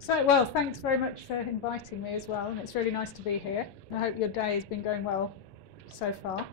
So, well, thanks very much for inviting me as well, and it's really nice to be here. I hope your day has been going well so far.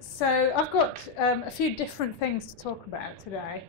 So I've got a few different things to talk about today.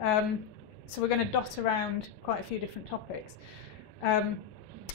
So we're going to dot around quite a few different topics. And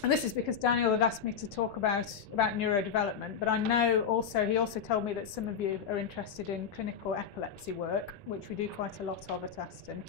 this is because Daniel had asked me to talk about neurodevelopment, but I know he also told me that some of you are interested in clinical epilepsy work, which we do quite a lot of at Aston.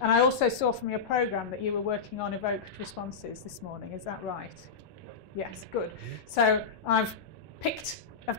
And I also saw from your programme that you were working on evoked responses this morning. Is that right? Yes, good. So I've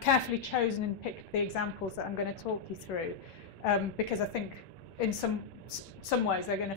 carefully chosen and picked the examples that I'm going to talk you through, because I think in some ways they're going to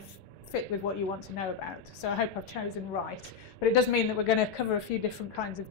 fit with what you want to know about. So I hope I've chosen right. But it does mean that we're going to cover a few different kinds of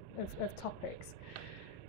topics.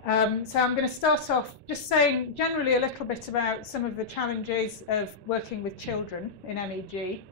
So I'm going to start off just saying generally a little bit about some of the challenges of working with children in MEG.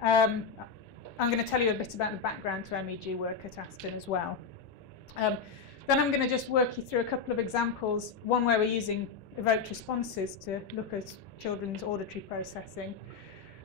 I'm going to tell you a bit about the background to MEG work at Aston as well. Then I'm going to just work you through a couple of examples, one where we're using evoked responses to look at children's auditory processing.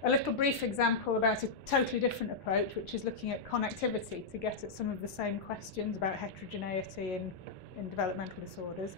A little brief example about a totally different approach, which is looking at connectivity to get at some of the same questions about heterogeneity in developmental disorders.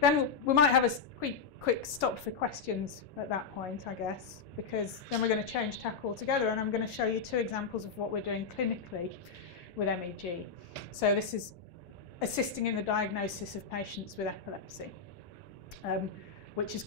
Then we might have a quick stop for questions at that point, I guess, because then we're going to change tack altogether, and I'm going to show you two examples of what we're doing clinically with MEG. So this is assisting in the diagnosis of patients with epilepsy, which is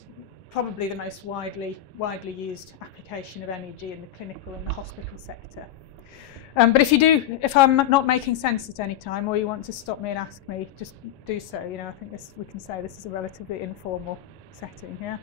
probably the most widely used application of MEG in the clinical and the hospital sector. But if I'm not making sense at any time, or you want to stop me and ask me, just do so. You know, I think we can say this is a relatively informal setting. Yeah.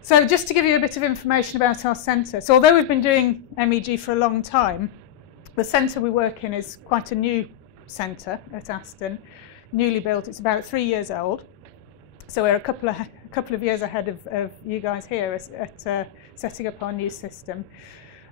So just to give you a bit of information about our centre. So although we've been doing MEG for a long time, the centre we work in is quite a new centre at Aston, newly built. It's about 3 years old. So we're a couple of years ahead of you guys here at setting up our new system.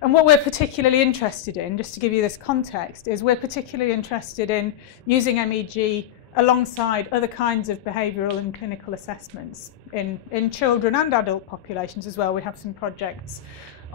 And what we're particularly interested in, just to give you this context, is we're particularly interested in using MEG alongside other kinds of behavioural and clinical assessments in children and adult populations as well. We have some projects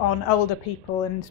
on older people and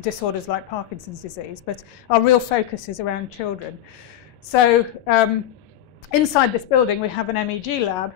disorders like Parkinson's disease, but our real focus is around children. So inside this building we have an MEG lab,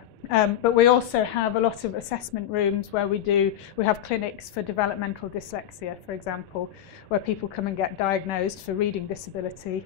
but we also have a lot of assessment rooms where we have clinics for developmental dyslexia, for example, where people come and get diagnosed for reading disability.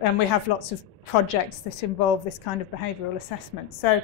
And we have lots of projects that involve this kind of behavioural assessment. So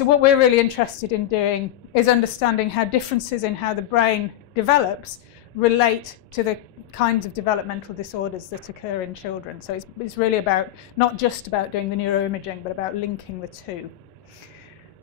what we're really interested in doing is understanding how differences in how the brain develops relate to the kinds of developmental disorders that occur in children. So it's really about, not just about doing the neuroimaging, but about linking the two.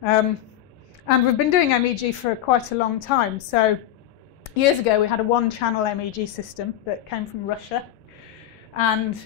And we've been doing MEG for quite a long time. So years ago we had a one-channel MEG system that came from Russia. And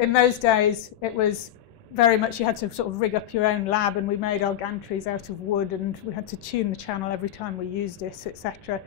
in those days it was very much, you had to sort of rig up your own lab, and we made our gantries out of wood, and we had to tune the channel every time we used it, etc.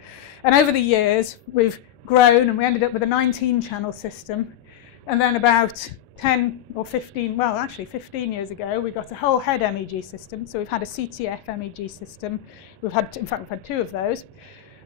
And over the years we've grown, and we ended up with a 19-channel system. And then about 10 or 15, well actually 15 years ago, we got a whole head MEG system. So we've had a CTF MEG system. In fact, we've had two of those.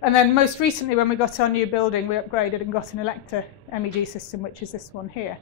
And then most recently, when we got our new building, we upgraded and got an Electa MEG system, which is this one here.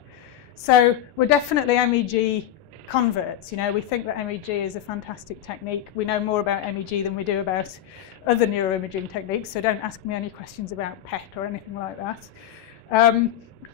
So we're definitely MEG converts. You know, we think that MEG is a fantastic technique. We know more about MEG than we do about other neuroimaging techniques. So don't ask me any questions about PET or anything like that.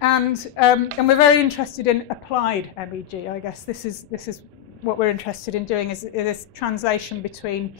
And we're very interested in applied MEG. I guess this is what we're interested in doing, is this translation between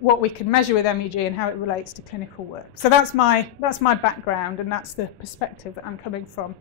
what we can measure with MEG and how it relates to clinical work. So that's my background, and that's the perspective that I'm coming from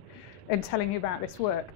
in telling you about this work.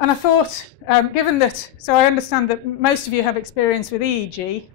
And I thought, given that, so I understand that most of you have experience with EEG,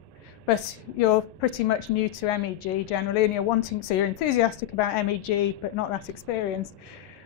but you're pretty much new to MEG generally, and so you're enthusiastic about MEG, but not that experienced.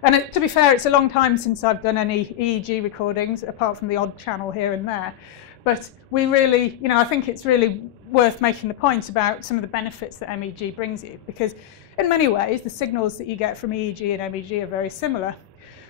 And to be fair, it's a long time since I've done any EEG recordings, apart from the odd channel here and there. But we really, I think it's really worth making the point about some of the benefits that MEG brings you, because in many ways, the signals that you get from EEG and MEG are very similar.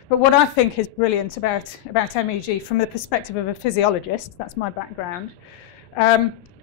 But what I think is brilliant about MEG from the perspective of a physiologist, that's my background,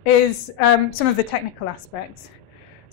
is some of the technical aspects.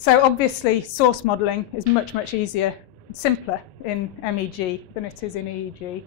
So obviously source modelling is much, much easier, simpler in MEG than it is in EEG.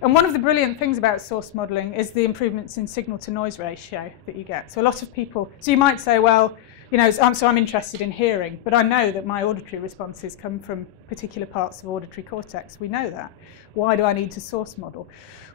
And one of the brilliant things about source modelling is the improvements in signal-to-noise ratio that you get. So a lot of people, so you might say, well, you know, so I'm interested in hearing, but I know that my auditory responses come from particular parts of auditory cortex. We know that. Why do I need to source model?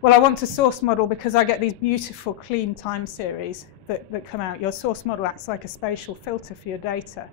Well, I want to source model because I get these beautiful clean time series that come out. Your source model acts like a spatial filter for your data.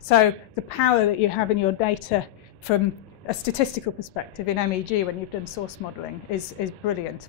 So the power that you have in your data from a statistical perspective in MEG when you've done source modelling is brilliant.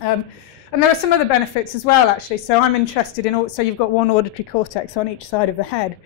And there are some other benefits as well, actually. So I'm interested in, so you've got one auditory cortex on each side of the head.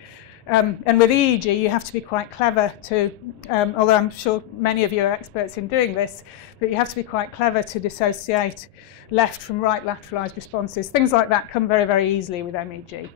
And with EEG, you have to be quite clever to, although I'm sure many of you are experts in doing this, but you have to be quite clever to dissociate left from right lateralized responses. Things like that come very, very easily with MEG.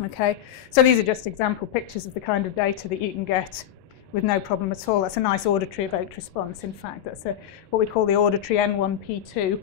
Okay, so these are just example pictures of the kind of data that you can get with no problem at all. That's a nice auditory evoked response, in fact. That's what we call the auditory N1P2.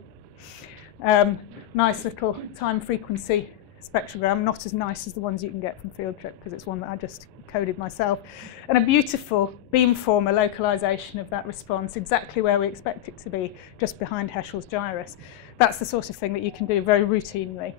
Nice little time frequency spectrogram, not as nice as the ones you can get from Field Trip, because it's one that I just coded myself. And a beautiful beamformer localization of that response, exactly where we expect it to be, just behind Heschel's gyrus. That's the sort of thing that you can do very routinely.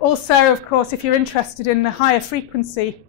Also, of course, if you're interested in the higher frequency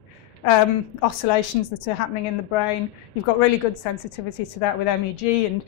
oscillations that are happening in the brain, you've got really good sensitivity to that with MEG, and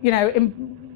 you know,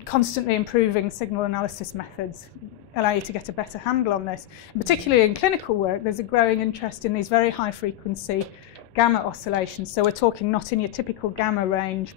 constantly improving signal analysis methods allow you to get a better handle on this. And particularly in clinical work, there's a growing interest in these very high frequency gamma oscillations. So we're talking not in your typical gamma range,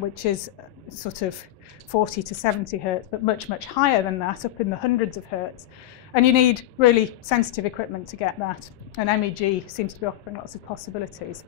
which is sort of 40 to 70 hertz, but much, much higher than that, up in the hundreds of hertz. And you need really sensitive equipment to get that. And MEG seems to be offering lots of possibilities.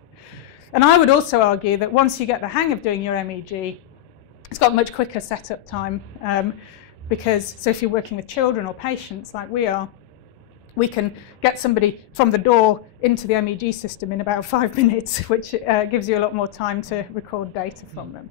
And I would also argue that once you get the hang of doing your MEG, it's got much quicker setup time, because so if you're working with children or patients like we are, we can get somebody from the door into the MEG system in about 5 minutes, which gives you a lot more time to record data from them.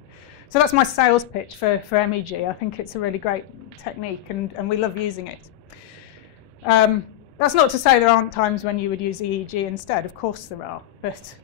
So that's my sales pitch for MEG. I think it's a really great technique, and we love using it. That's not to say there aren't times when you would use EEG instead. Of course there are. But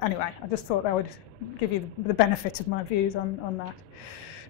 anyway, I just thought that would give you the benefit of my views on that.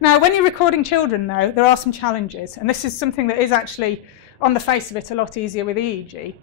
Now, when you're recording children, though, there are some challenges. And this is something that is actually, on the face of it, a lot easier with EEG.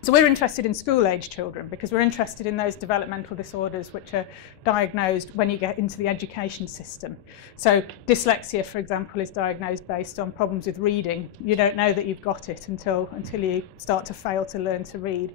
So we're interested in school-age children because we're interested in those developmental disorders which are diagnosed when you get into the education system. So dyslexia, for example, is diagnosed based on problems with reading. You don't know that you've got it until you start to fail to learn to read.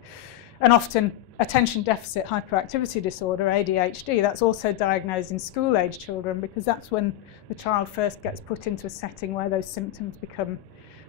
And often attention deficit hyperactivity disorder, ADHD, that's also diagnosed in school-age children because that's when the child first gets put into a setting where those symptoms become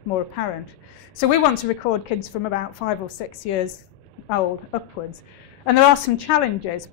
more apparent. So we want to record kids from about 5 or 6 years old upwards. And there are some challenges.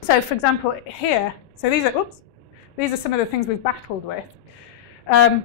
So for example, here, so these are some of the things we've battled with.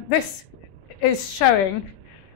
This is showing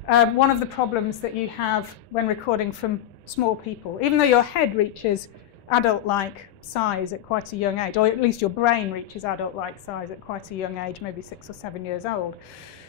one of the problems that you have when recording from small people. Even though your head reaches adult-like size at quite a young age, or at least your brain reaches adult-like size at quite a young age, maybe 6 or 7 years old,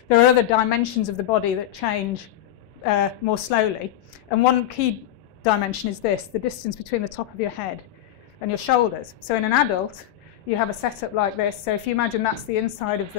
there are other dimensions of the body that change more slowly. And one key dimension is this, the distance between the top of your head and your shoulders. So in an adult, you have a setup like this. So if you imagine that's the inside of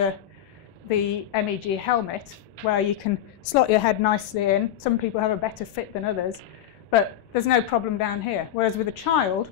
the MEG helmet, where you can slot your head nicely in. Some people have a better fit than others, but there's no problem down here. Whereas with a child,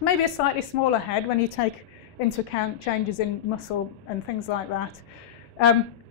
maybe a slightly smaller head when you take into account changes in muscle and things like that.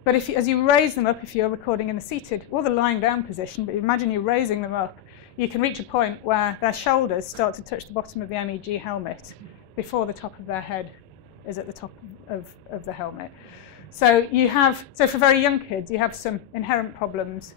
But as you raise them up, if you're recording in the seated or the lying down position, but imagine you're raising them up, you can reach a point where their shoulders start to touch the bottom of the MEG helmet before the top of their head is at the top of the helmet. So for very young kids, you have some inherent problems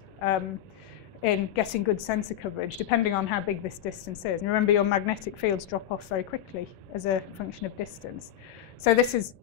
in getting good sensor coverage, depending on how big this distance is. And remember, your magnetic fields drop off very quickly as a function of distance. So this is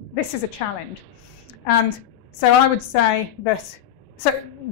a challenge. And so I would say that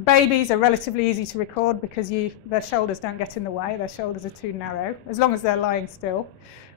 babies are relatively easy to record because their shoulders don't get in the way. Their shoulders are too narrow, as long as they're lying still.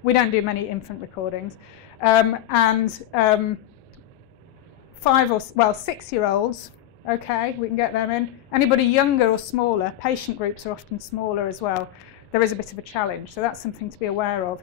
We don't do many infant recordings. 6-year-olds, okay, we can get them in. Anybody younger or smaller, patient groups are often smaller as well. there is a bit of a challenge. So that's something to be aware of.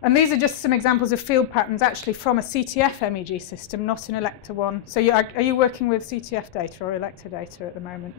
And these are just some examples of field patterns actually from a CTF MEG system, not an Electa one. So are you working with CTF data or Electa data at the moment?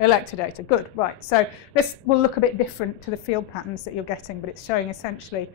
Electa data, good, right. So this will look a bit different to the field patterns that you're getting, but it's showing essentially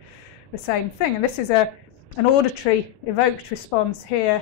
the same thing. And this is an auditory evoked response here,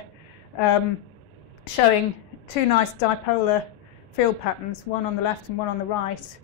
showing two nice dipolar field patterns, one on the left and one on the right,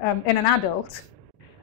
in an adult.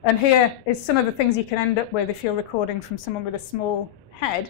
And here is some of the things you can end up with if you're recording from someone with a small head,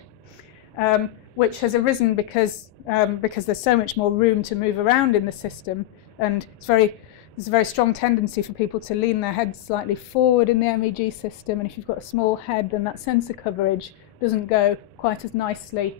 which has arisen because there's so much more room to move around in the system, and there's a very strong tendency for people to lean their heads slightly forward in the MEG system, and if you've got a small head, then that sensor coverage doesn't go quite as nicely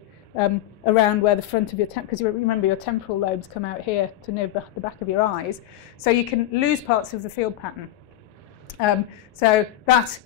around where the front of your because you remember your temporal lobes come out here to near the back of your eyes, so you can lose parts of the field pattern. So that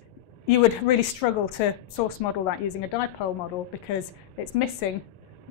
you would really struggle to source model that using a dipole model because it's missing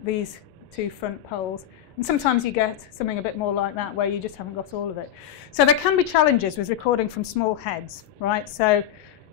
these two front poles. And sometimes you get something a bit more like that where you just haven't got all of it. So there can be challenges with recording from small heads, right? So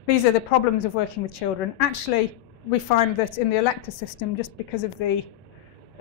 these are the problems of working with children. Actually, we find that in the Electa system, just because of the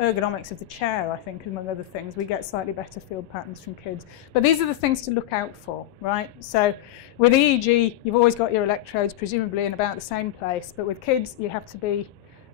ergonomics of the chair, I think, among other things, we get slightly better field patterns from kids. But these are the things to look out for, right? So with EEG, you've always got your electrodes presumably in about the same place, but with kids, you have to be,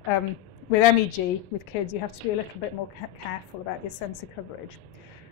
with MEG, with kids, you have to be a little bit more careful about your sensor coverage.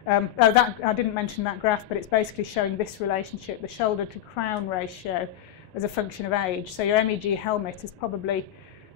I didn't mention that graph, but it's basically showing this relationship, the shoulder to crown ratio, as a function of age. So your MEG helmet is probably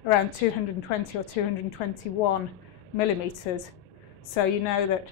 around 220 or 221 millimeters, so you know that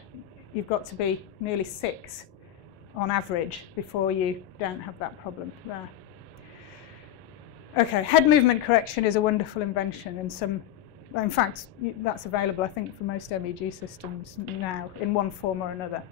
you've got to be nearly 6 on average before you don't have that problem there. Okay, head movement correction is a wonderful invention, and in fact, that's available, I think, for most MEG systems now in one form or another.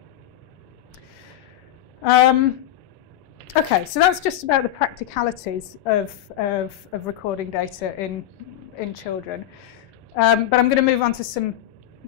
Okay, so that's just about the practicalities of recording data in children. But I'm going to move on to some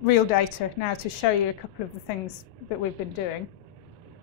real data now to show you a couple of the things that we've been doing.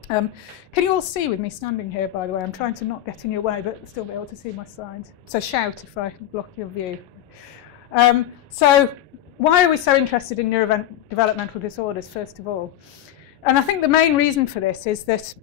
Can you all see with me standing here, by the way? I'm trying to not get in your way, but still be able to see my slides. So shout if I block your view. So why are we so interested in neurodevelopmental disorders, first of all? And I think the main reason for this is that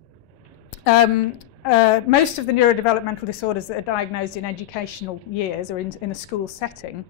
most of the neurodevelopmental disorders that are diagnosed in educational years or in a school setting,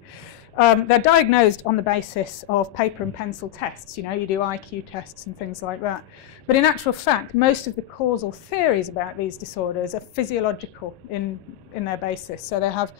they're diagnosed on the basis of paper and pencil tests. You know, you do IQ tests and things like that. But in actual fact, most of the causal theories about these disorders are physiological in their basis. So they have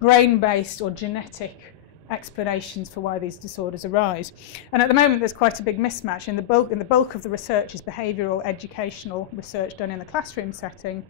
brain-based or genetic explanations for why these disorders arise. And at the moment, there's quite a big mismatch. In the bulk of the research is behavioural educational research done in the classroom setting.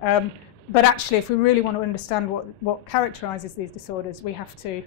But actually, if we really want to understand what characterises these disorders, we have to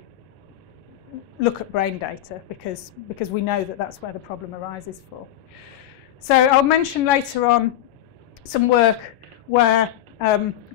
look at brain data because we know that that's where the problem arises for. So I'll mention later on some work where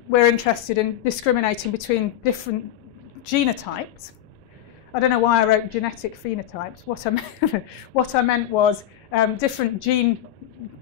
we're interested in discriminating between different genotypes. I don't know why I wrote genetic phenotypes. What I meant was different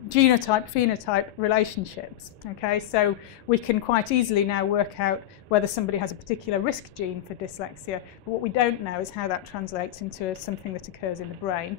genotype-phenotype relationships. Okay, so we can quite easily now work out whether somebody has a particular risk gene for dyslexia, but what we don't know is how that translates into something that occurs in the brain.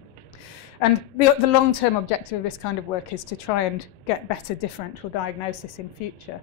And the long-term objective of this kind of work is to try and get better differential diagnosis in future.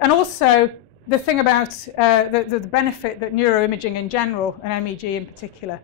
And also, the thing about the benefit that neuroimaging in general, and MEG in particular,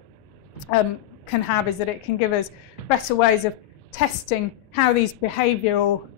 can have is that it can give us better ways of testing how these behavioural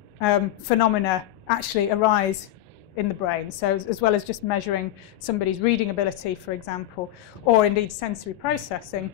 phenomena actually arise in the brain. So as well as just measuring somebody's reading ability, for example, or indeed sensory processing,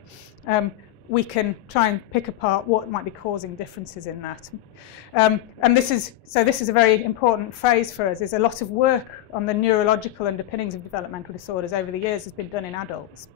we can try and pick apart what might be causing differences in that. And this is a very important phase for us. There's a lot of work on the neurological underpinnings of developmental disorders over the years has been done in adults.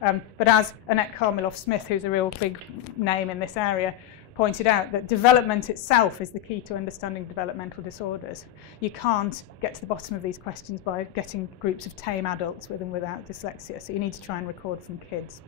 But as Annette Karmiloff-Smith, who's a real big name in this area, pointed out, that development itself is the key to understanding developmental disorders. You can't get to the bottom of these questions by getting groups of tame adults with and without dyslexia, so you need to try and record from kids.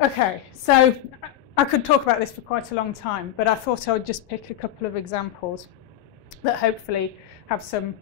Okay, so I could talk about this for quite a long time, but I thought I would just pick a couple of examples that hopefully have some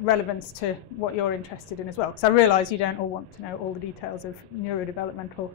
relevance to what you're interested in as well. Because I realise you don't all want to know all the details of neurodevelopmental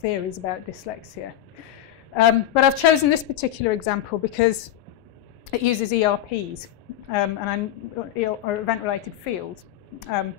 theories about dyslexia. But I've chosen this particular example because it uses ERPs or event-related fields. And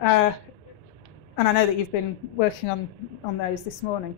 I know that you've been working on those this morning.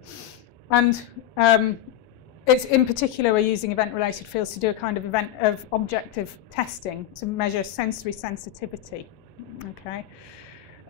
And it's in particular we're using event-related fields to do a kind of objective testing to measure sensory sensitivity. Okay.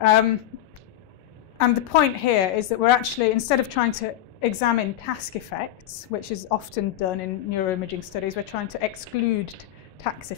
And the point here is that we're actually, instead of trying to examine task effects, which is often done in neuroimaging studies, we're trying to exclude task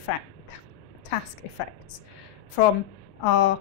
effects from our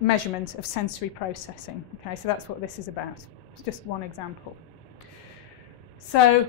measurement of sensory processing. Okay, so that's what this is about. It's just one example. So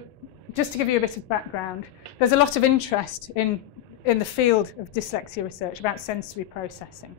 just to give you a bit of background, there's a lot of interest in the field of dyslexia research about sensory processing.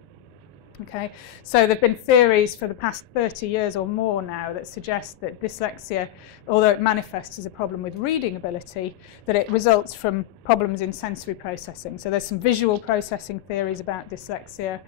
Okay, so there have been theories for the past 30 years or more now that suggest that dyslexia, although it manifests as a problem with reading ability, that it results from problems in sensory processing. So there's some visual processing theories about dyslexia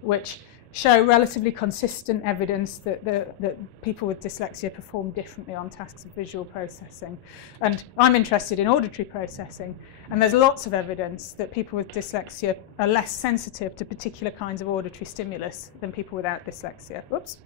which show relatively consistent evidence that people with dyslexia perform differently on tasks of visual processing. And I'm interested in auditory processing, and there's lots of evidence that people with dyslexia are less sensitive to particular kinds of auditory stimulus than people without dyslexia. Oops.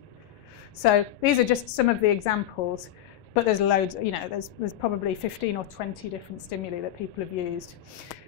So these are just some of the examples, but there's loads, you know, there's probably 15 or 20 different stimuli that people have used.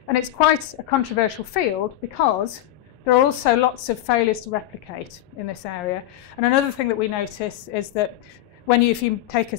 And it's quite a controversial field because there are also lots of failures to replicate in this area. And another thing that we notice is that if you take a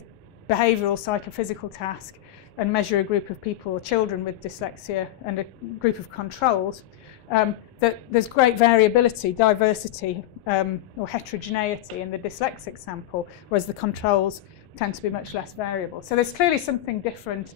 behavioural psychophysical task and measure a group of people or children with dyslexia and a group of controls, that there's great variability, diversity or heterogeneity in the dyslexic sample, whereas the controls tend to be much less variable. So there's clearly something different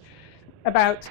about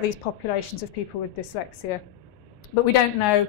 these populations of people with dyslexia. But we don't know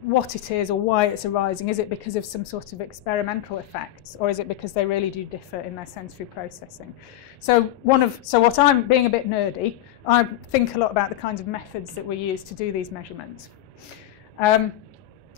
what it is or why it's arising. Is it because of some sort of experimental effects, or is it because they really do differ in their sensory processing? So what I'm being a bit nerdy, I think a lot about the kinds of methods that we use to do these measurements.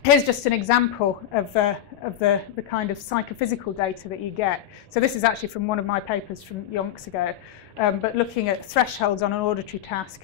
Here's just an example of the kind of psychophysical data that you get. So this is actually from one of my papers from yonks ago, but looking at thresholds on an auditory task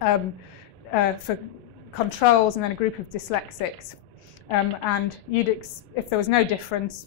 for controls and then a group of dyslexics. And if there was no difference,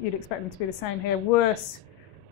you'd expect them to be the same here. Worse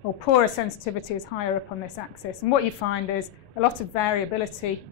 or poorer sensitivity is higher up on this axis. And what you find is a lot of variability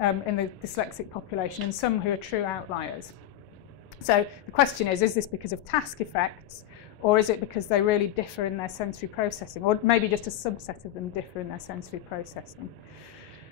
in the dyslexic population and some who are true outliers. So the question is this because of task effects, or is it because they really differ in their sensory processing, or maybe just a subset of them differ in their sensory processing?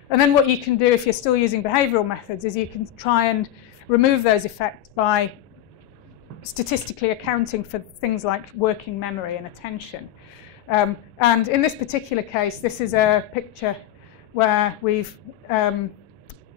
And then what you can do if you're still using behavioural methods is you can try and remove those effects by statistically accounting for things like working memory and attention. And in this particular case, this is a picture where we've done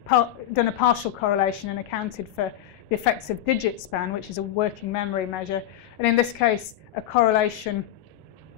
a partial correlation and accounted for the effects of digit span, which is a working memory measure. And in this case, a correlation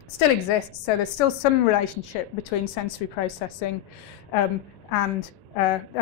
still exists, so there's still some relationship between sensory processing and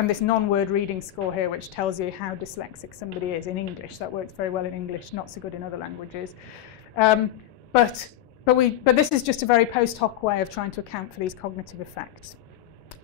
this non-word reading score here, which tells you how dyslexic somebody is in English. That works very well in English, not so good in other languages. But this is just a very post hoc way of trying to account for these cognitive effects.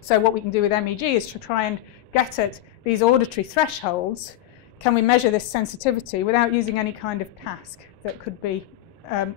So what we can do with MEG is to try and get at these auditory thresholds. Can we measure this sensitivity without using any kind of task that could be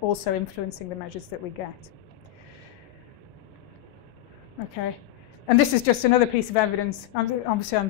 also influencing the measures that we get? Okay. And this is just another piece of evidence. Obviously,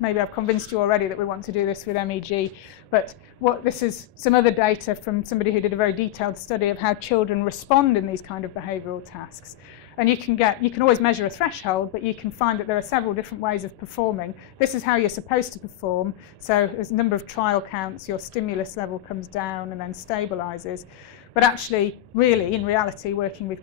maybe I've convinced you already that we want to do this with MEG, but this is some other data from somebody who did a very detailed study of how children respond in these kind of behavioural tasks. And you can always measure a threshold, but you can find that there are several different ways of performing. This is how you're supposed to perform. So as a number of trial counts, your stimulus level comes down and then stabilises. But actually, really, in reality, working with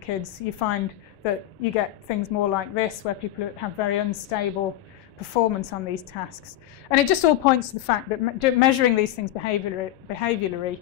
kids, you find that you get things more like this, where people have very unstable performance on these tasks. And it just all points to the fact that measuring these things behaviourally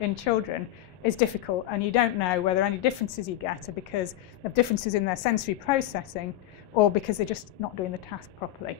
in children is difficult, and you don't know whether any differences you get are because of differences in their sensory processing or because they're just not doing the task properly.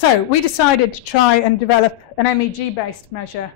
So we decided to try and develop an MEG-based measure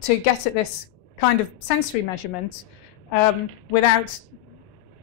to get at this kind of sensory measurement without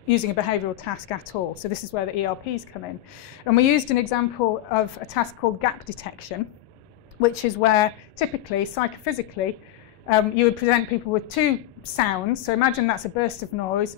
using a behavioural task at all. So this is where the ERPs come in. And we used an example of a task called gap detection, which is where typically, psychophysically, you would present people with two sounds. So imagine that's a burst of noise,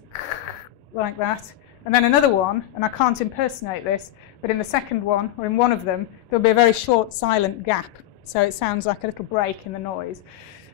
like that, and then another one, and I can't impersonate this, but in the second one, or in one of them, there'll be a very short silent gap. So it sounds like a little break in the noise.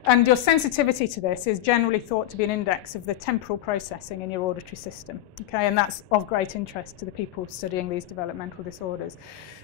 And your sensitivity to this is generally thought to be an index of the temporal processing in your auditory system. Okay, and that's of great interest to the people studying these developmental disorders.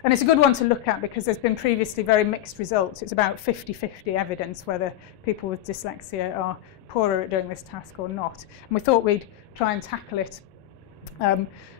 And it's a good one to look at because there's been previously very mixed results. It's about 50-50 evidence whether people with dyslexia are poorer at doing this task or not. And we thought we'd try and tackle it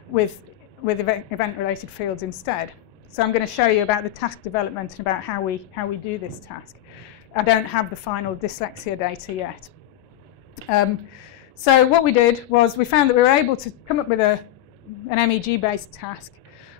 with event-related fields instead. So I'm going to show you about the task development and about how we do this task. I don't have the final dyslexia data yet. So what we did was we found that we were able to come up with an MEG-based task,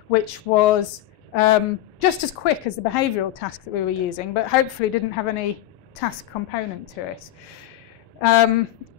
which was just as quick as the behavioural task that we were using, but hopefully didn't have any task component to it.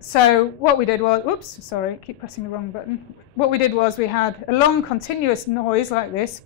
So what we did was, oops, sorry, keep pressing the wrong button. What we did was we had a long continuous noise like this,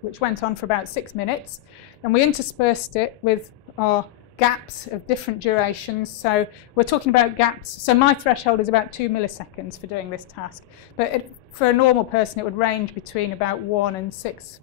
which went on for about 6 minutes, and we interspersed it with our gaps of different durations. So we're talking about gaps. So my threshold is about 2 milliseconds for doing this task. But for a normal person, it would range between about 1 and 6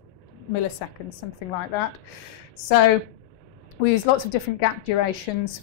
milliseconds, something like that. So we used lots of different gap durations.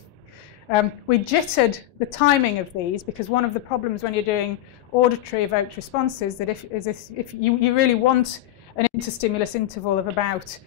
We jittered the timing of these because one of the problems when you're doing auditory evoked responses that if you really want an interstimulus interval of about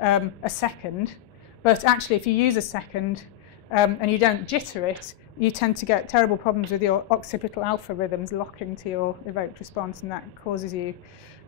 a second, but actually if you use a second and you don't jitter it, you tend to get terrible problems with your occipital alpha rhythms locking to your evoked response, and that causes you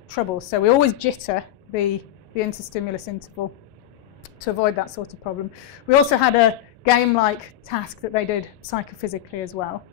trouble. So we always jitter the interstimulus interval to avoid that sort of problem. We also had a game-like task that they did psychophysically as well.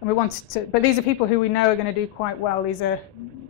And we wanted to, but these are people who we know are going to do quite well. These are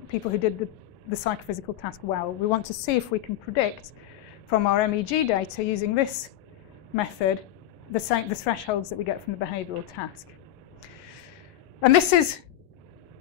people who did the psychophysical task well. We want to see if we can predict from our MEG data using this method the thresholds that we get from the behavioural task. And this is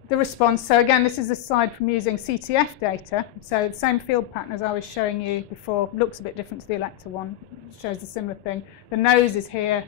the response. So again, this is a slide from using CTF data. So the same field pattern as I was showing you before, looks a bit different to the Elector one, shows a similar thing. The nose is here,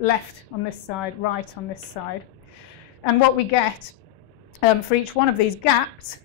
left on this side, right on this side. And what we get for each one of these gaps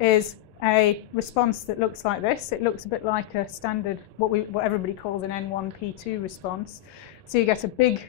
is a response that looks like this. It looks a bit like a standard, what everybody calls an N1P2 response. So you get a big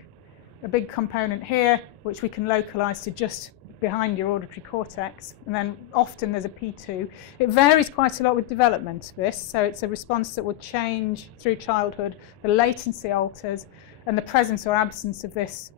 component here, which we can localize to just behind your auditory cortex, and then often there's a P2. It varies quite a lot with development, this, so it's a response that will change through childhood. The latency alters, and the presence or absence of this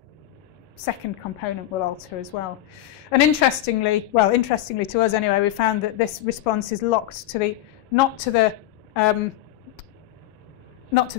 second component will alter as well. And interestingly to us anyway, we found that this response is locked to the not to the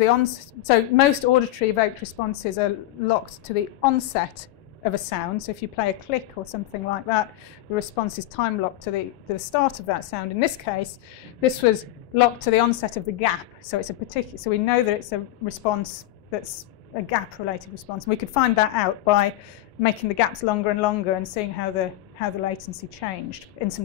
onset. So most auditory evoked responses are locked to the onset of a sound. So if you play a click or something like that, the response is time locked to the start of that sound. In this case, this was locked to the onset of the gap. So it's a particular. So we know that it's a response that's a gap-related response. And we could find that out by making the gaps longer and longer and seeing how the latency changed in some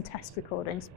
test recordings.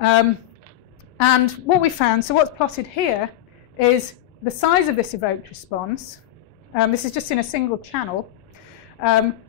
And what we found, so what's plotted here is the size of this evoked response. This is just in a single channel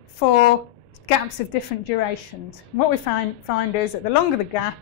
for gaps of different durations. And what we find is that the longer the gap,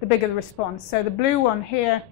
the bigger the response. So the blue one here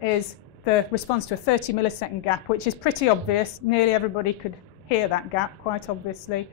is the response to a 30 millisecond gap, which is pretty obvious. Nearly everybody could hear that gap, quite obviously.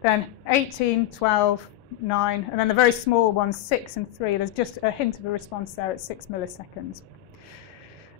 Then 18, 12, 9, and then the very small ones, 6 and 3. There's just a hint of a response there at 6 milliseconds.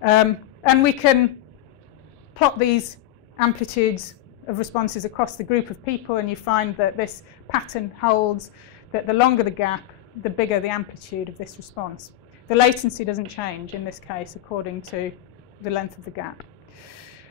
And we can plot these amplitudes of responses across the group of people, and you find that this pattern holds, that the longer the gap, the bigger the amplitude of this response. The latency doesn't change in this case according to the length of the gap.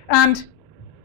And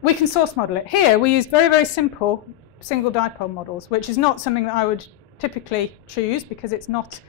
we can source model it. Here we use very, very simple single dipole models, which is not something that I would typically choose because it's not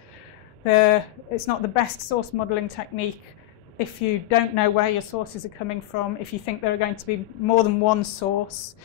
it's not the best source modelling technique if you don't know where your sources are coming from, if you think there are going to be more than one source,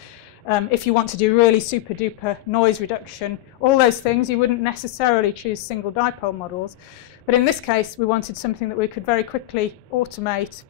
if you want to do really super duper noise reduction, all those things, you wouldn't necessarily choose single dipole models. But in this case, we wanted something that we could very quickly automate.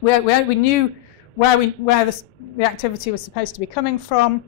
We knew where the activity was supposed to be coming from,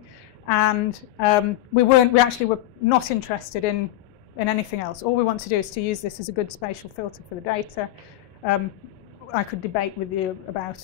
and we actually were not interested in anything else. All we want to do is to use this as a good spatial filter for the data. I could debate with you about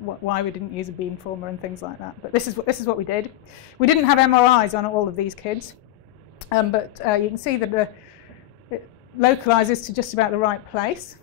why we didn't use a beamformer and things like that, but this is what we did. We didn't have MRIs on all of these kids, but you can see that it localizes to just about the right place.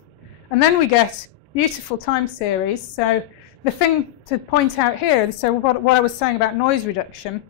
And then we get beautiful time series. So the thing to point out here, so what I was saying about noise reduction,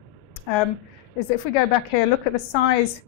is that if we go back here, look at the size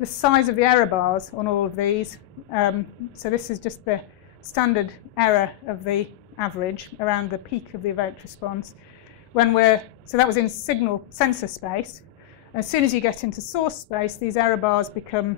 of the error bars on all of these. So this is just the standard error of the average around the peak of the evoked response. So that was in signal sensor space. As soon as you get into source space, these error bars become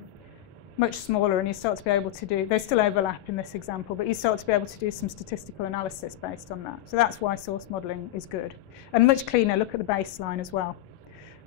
much smaller, and you start to be able to do, they still overlap in this example, but you start to be able to do some statistical analysis based on that. So that's why source modelling is good. And much cleaner, look at the baseline as well.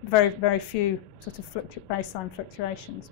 Very, very few sort of baseline fluctuations.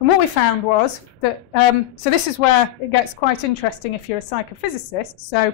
And what we found was that, so this is where it gets quite interesting if you're a psychophysicist. So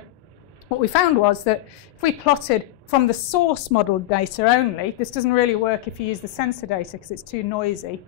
what we found was that if we plotted from the source modelled data only, this doesn't really work if you use the sensor data because it's too noisy,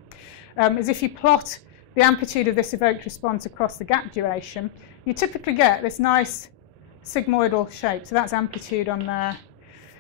is if you plot the amplitude of this evoked response across the gap duration, you typically get this nice sigmoidal shape. So that's amplitude on there.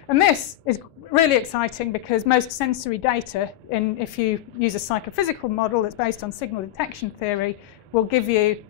And this is really exciting because most sensory data, if you use a psychophysical model that's based on signal detection theory, will give you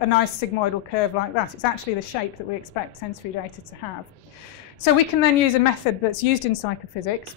a nice sigmoidal curve like that. It's actually the shape that we expect sensory data to have. So we can then use a method that's used in psychophysics,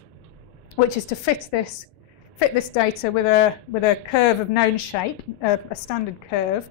which is to fit this data with a curve of known shape, a standard curve.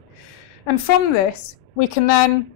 And from this, we can then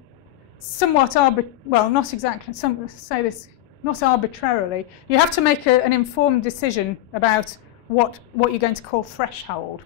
somewhat not exactly, say this, not arbitrarily. You have to make an informed decision about what you're going to call threshold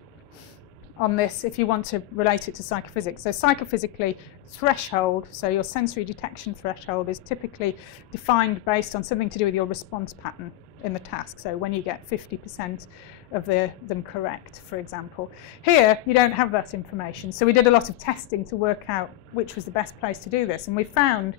on this if you want to relate it to psychophysics. So psychophysically, threshold, so your sensory detection threshold, is typically defined based on something to do with your response pattern in the task. So when you get 50% of them correct, for example. Here, you don't have that information. So we did a lot of testing to work out which was the best place to do this. And we found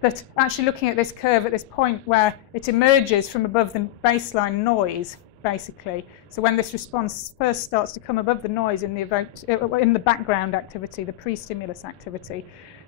that actually looking at this curve at this point where it emerges from above the baseline noise, basically. So when this response first starts to come above the noise in the background activity, the pre-stimulus activity,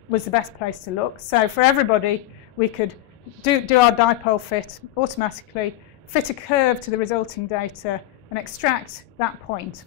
was the best place to look. So for everybody, we could do our dipole fit automatically, fit a curve to the resulting data, and extract that point.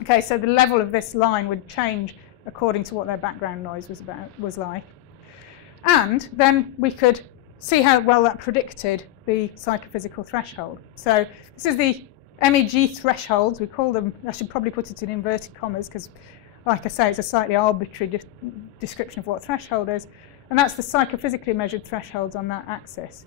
Okay, so the level of this line would change according to what their background noise was like. And then we could see how well that predicted the psychophysical threshold. So this is the MEG thresholds. We call them, I should probably put it in inverted commas because, like I say, it's a slightly arbitrary description of what threshold is. And that's the psychophysically measured thresholds on that axis.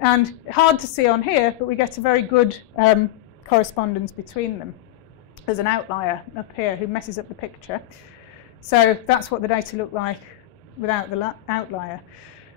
And hard to see on here, but we get a very good correspondence between them. There's an outlier up here who messes up the picture. So that's what the data look like without the outlier.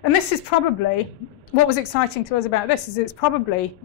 And this is probably, what was exciting to us about this is it's probably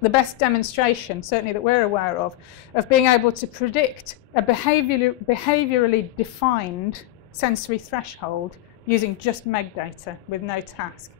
the best demonstration, certainly that we're aware of being able to predict a behaviourally defined sensory threshold using just MEG data with no task.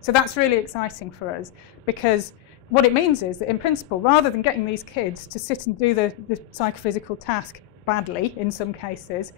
So that's really exciting for us because what it means is that in principle, rather than getting these kids to sit and do the psychophysical task badly in some cases,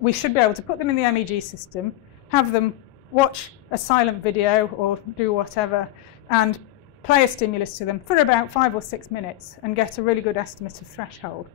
we should be able to put them in the MEG system, have them watch a silent video or do whatever, and play a stimulus to them for about 5 or 6 minutes and get a really good estimate of threshold.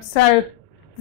So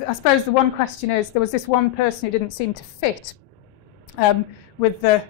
I suppose the one question is, there was this one person who didn't seem to fit with the,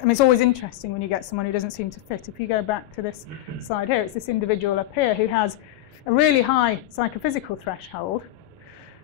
I mean, it's always interesting when you get someone who doesn't seem to fit. If you go back to this slide here, it's this individual up here who has a really high psychophysical threshold,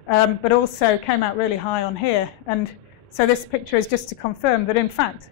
but also came out really high on here. And so this picture is just to confirm that, in fact,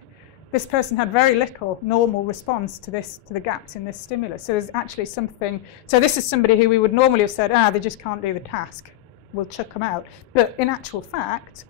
this person had very little normal response to the gaps in this stimulus. So there's actually something, so this is somebody who we would normally have said, they just can't do the task. we'll chuck them out. But in actual fact,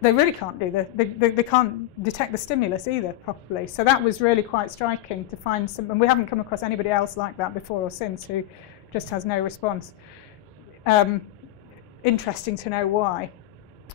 they really can't do they can't detect the stimulus either properly. So that was really quite striking to find some, and we haven't come across anybody else like that before or since who just has no response. Interesting to know why.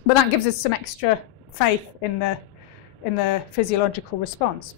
But that gives us some extra faith in the physiological response.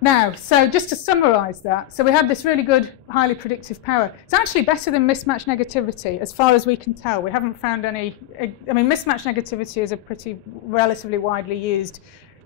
Now, so just to summarise that, so we had this really good, highly predictive power. It's actually better than mismatch negativity, as far as we can tell. We haven't found any, I mean, mismatch negativity is a pretty relatively widely used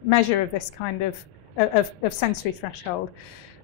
measure of this kind of sensory threshold.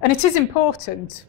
And it is important.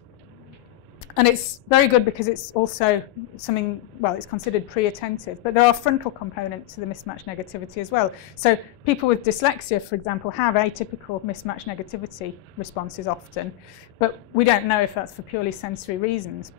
And it's very good because it's also something, well, it's considered pre-attentive, but there are frontal components to the mismatch negativity as well. So people with dyslexia, for example, have atypical mismatch negativity responses often, but we don't know if that's for purely sensory reasons.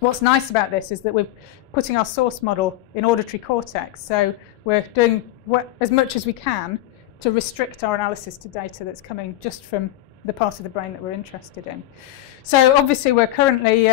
What's nice about this is that we're putting our source model in auditory cortex, so we're doing as much as we can to restrict our analysis to data that's coming just from the part of the brain that we're interested in. So obviously we're currently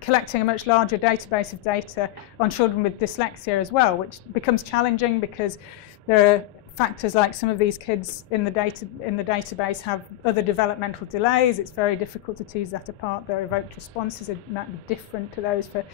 collecting a much larger database of data on children with dyslexia as well, which becomes challenging because there are factors like some of these kids in the database have other developmental delays. It's very difficult to tease that apart. Their evoked responses might be different to those for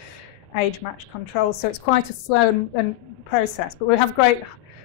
age-matched controls. So it's quite a slow process, but we have great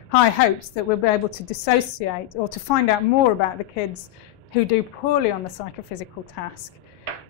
high hopes that we'll be able to dissociate or to find out more about the kids who do poorly on the psychophysical task,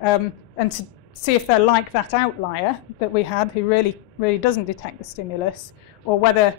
and to see if they're like that outlier that we had who really doesn't detect the stimulus, or whether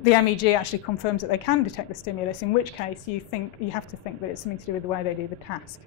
the MEG actually confirms that they can detect the stimulus, in which case you have to think that it's something to do with the way they do the task.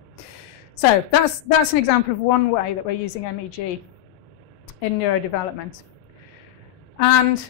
So that's an example of one way that we're using MEG in neurodevelopment. And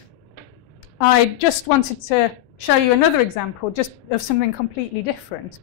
I just wanted to show you another example just of something completely different.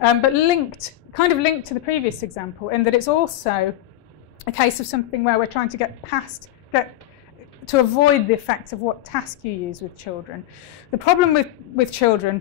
But kind of linked to the previous example, in that it's also a case of something where we're trying to get to avoid the effects of what task you use with children. The problem with children,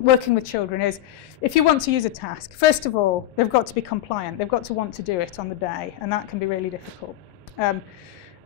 working with children, is if you want to use a task, first of all, they've got to be compliant. They've got to want to do it on the day, and that can be really difficult. And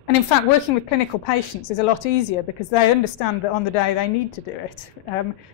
in fact, working with clinical patients is a lot easier because they understand that on the day they need to do it.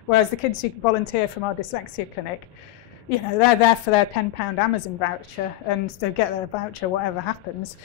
Whereas the kids who volunteer from our dyslexia clinic, you know, they're there for their £10 Amazon voucher, and they get their voucher whatever happens.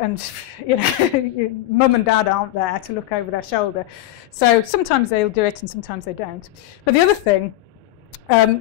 And, you know, mum and dad aren't there to look over their shoulder. So sometimes they'll do it and sometimes they don't. But the other thing,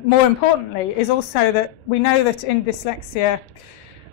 more importantly, is also that we know that in dyslexia,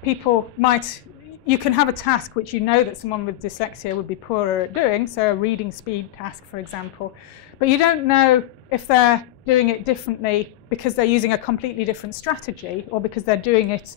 you can have a task which you know that someone with dyslexia would be poorer at doing, so a reading speed task, for example, but you don't know if they're doing it differently because they're using a completely different strategy, or because they're doing it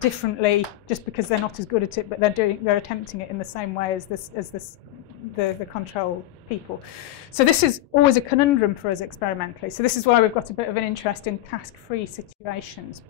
differently just because they're not as good at it, but they're attempting it in the same way as the control people. So this is always a conundrum for us experimentally. So this is why we've got a bit of an interest in task-free situations.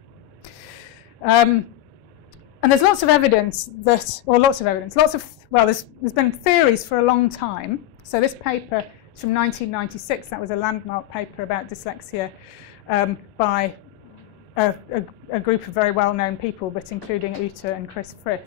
And there's lots of evidence that, well, there's been theories for a long time. So this paper is from 1996. That was a landmark paper about dyslexia by a group of very well-known people, but including Uta and Chris Frith,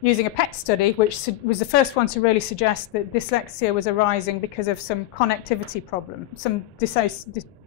using a PET study, which was the first one to really suggest that dyslexia was arising because of some connectivity problem, some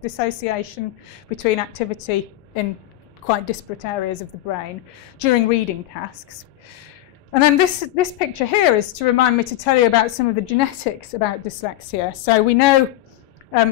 dissociation between activity in quite disparate areas of the brain during reading tasks. And then this picture here is to remind me to tell you about some of the genetics about dyslexia. So we know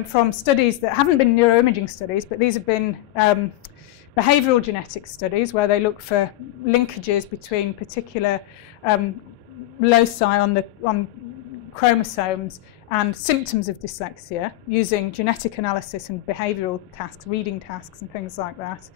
from studies that haven't been neuroimaging studies, but these have been behavioural genetics studies where they look for linkages between particular loci on chromosomes and symptoms of dyslexia using genetic analysis and behavioural tasks, reading tasks and things like that,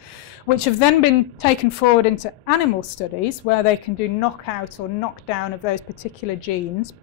which have then been taken forward into animal studies where they can do knockout or knockdown of those particular genes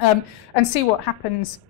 and see what happens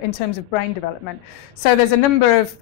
in terms of brain development. So there's a number of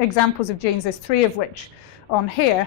examples of genes, there's 3 of which on here,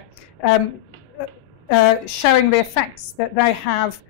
showing the effects that they have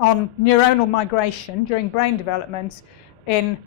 on neuronal migration during brain development in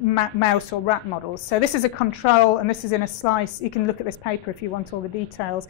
mouse or rat models. So this is a control, and this is in a slice. You can look at this paper if you want all the details.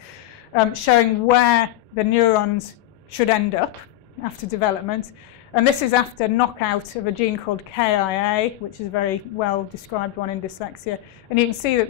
showing where the neurons should end up after development. And this is after knockout of a gene called KIA, which is a very well described one in dyslexia. And you can see that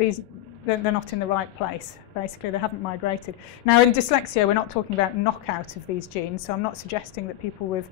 they're not in the right place. Basically, they haven't migrated. Now, in dyslexia, we're not talking about knockout of these genes, so I'm not suggesting that people with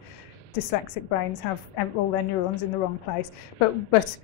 dyslexic brains have all their neurons in the wrong place. But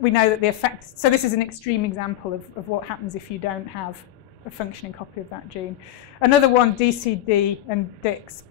we know that the effect, so this is an extreme example of what happens if you don't have a functioning copy of that gene. Another one, DCD and DIX,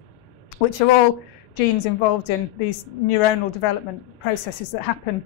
which are all genes involved in these neuronal development processes that happen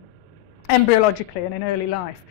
embryologically and in early life.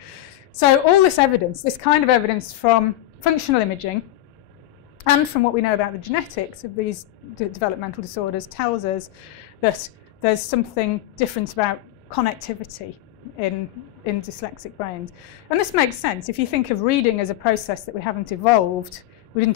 So all this evidence, this kind of evidence from functional imaging and from what we know about the genetics of these developmental disorders, tells us that there's something different about connectivity in dyslexic brains. And this makes sense. If you think of reading as a process that we didn't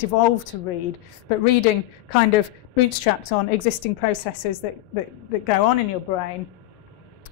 evolve to read, but reading kind of bootstrapped on existing processes that go on in your brain.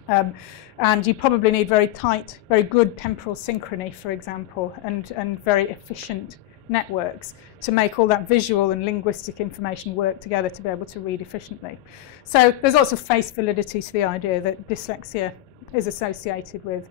And you probably need very tight, very good temporal synchrony, for example, and very efficient networks to make all that visual and linguistic information work together to be able to read efficiently. So there's lots of face validity to the idea that dyslexia is associated with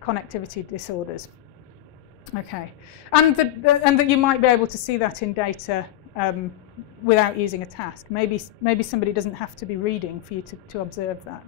connectivity disorders. Okay, and that you might be able to see that in data without using a task. Maybe somebody doesn't have to be reading for you to observe that.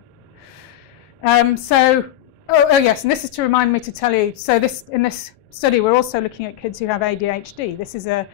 Oh yes, and this is to remind me to tell you. So in this study, we're also looking at kids who have ADHD. This is a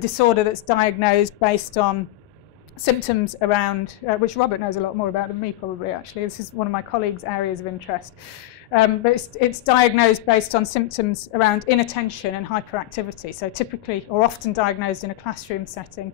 disorder that's diagnosed based on symptoms around, which Robert knows a lot more about than me probably, actually. This is one of my colleagues' areas of interest. But it's diagnosed based on symptoms around inattention and hyperactivity. So typically, or often diagnosed in a classroom setting.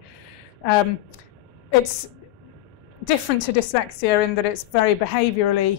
It's different to dyslexia in that it's very behaviourally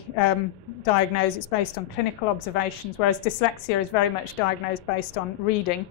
diagnosed. It's based on clinical observations, whereas dyslexia is very much diagnosed based on reading.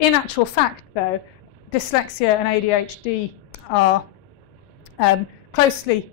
In actual fact, though, dyslexia and ADHD are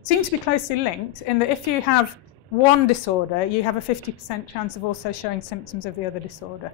seem to be closely linked in that if you have one disorder, you have a 50% chance of also showing symptoms of the other disorder.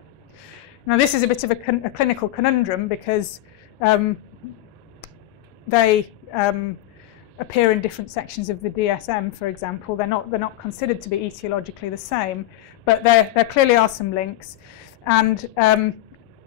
Now, this is a bit of a clinical conundrum because they appear in different sections of the DSM, for example. They're not considered to be etiologically the same, but there clearly are some links. And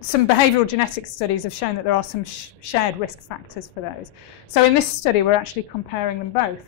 some behavioural genetics studies have shown that there are some shared risk factors for those. So in this study, we're actually comparing them both.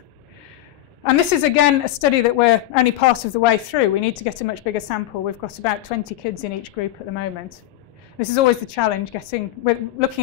And this is, again, a study that we're only part of the way through. We need to get a much bigger sample. We've got about 20 kids in each group at the moment. This is always the challenge, looking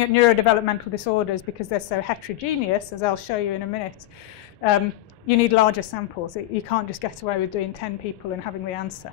at neurodevelopmental disorders because they're so heterogeneous, as I'll show you in a minute. You need larger samples. You can't just get away with doing 10 people and having the answer.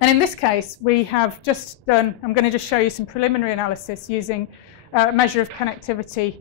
And in this case, we have just done, I'm going to just show you some preliminary analysis using a measure of connectivity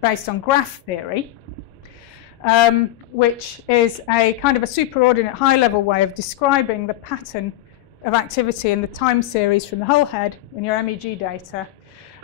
based on graph theory, which is a kind of a superordinate high-level way of describing the pattern of activity in the time series from the whole head in your MEG data,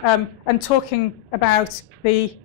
and talking about the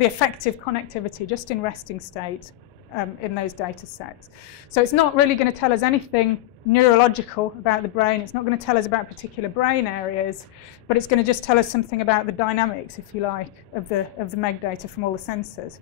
effective connectivity just in resting state in those data sets. So it's not really going to tell us anything neurological about the brain. It's not going to tell us about particular brain areas, but it's going to just tell us something about the dynamics, if you like, of the MEG data from all the sensors.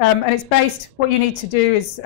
And it's based, what you need to do is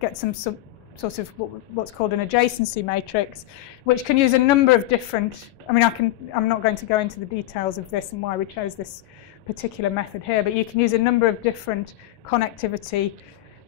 get some sort of what's called an adjacency matrix, which can use a number of different, I'm not going to go into the details of this and why we chose this particular method here, but you can use a number of different connectivity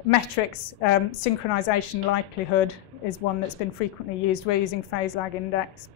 metrics. Synchronization likelihood is one that's been frequently used. We're using phase lag index.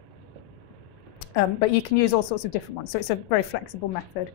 But you can use all sorts of different ones. So it's a very flexible method.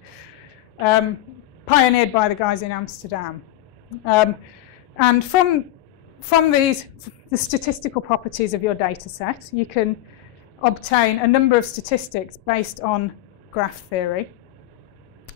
Pioneered by the guys in Amsterdam. And from the statistical properties of your data set, you can obtain a number of statistics based on graph theory.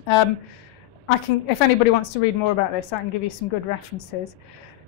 If anybody wants to read more about this, I can give you some good references.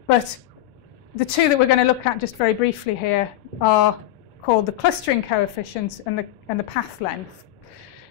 But the two that we're going to look at just very briefly here are called the clustering coefficient and the path length.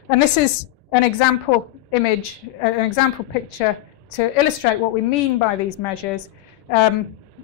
And this is an example image, an example picture to illustrate what we mean by these measures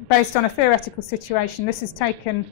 based on a theoretical situation. This is taken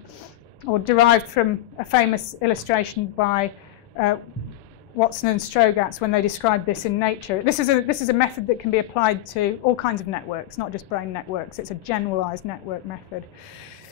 or derived from a famous illustration by Watson and Strogatz when they described this in Nature. This is a method that can be applied to all kinds of networks, not just brain networks. It's a generalized network method.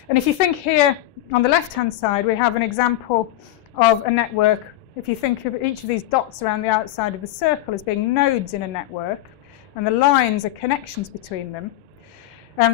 And if you think here on the left-hand side, we have an example of a network. If you think of each of these dots around the outside of the circle as being nodes in a network, and the lines are connections between them,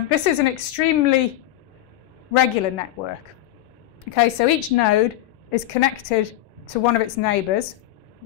this is an extremely regular network. Okay, so each node is connected to one of its neighbours,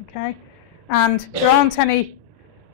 okay, and there aren't any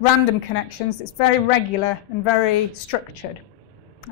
random connections. It's very regular and very structured.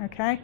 Okay.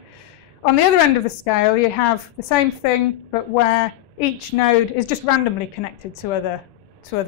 On the other end of the scale, you have the same thing, but where each node is just randomly connected to other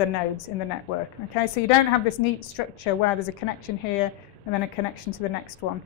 nodes in the network. Okay, so you don't have this neat structure where there's a connection here and then a connection to the next one.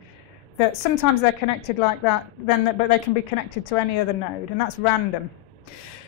That sometimes they're connected like that, but they can be connected to any other node, and that's random.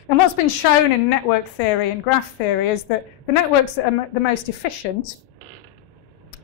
And what's been shown in network theory and graph theory is that the networks that are the most efficient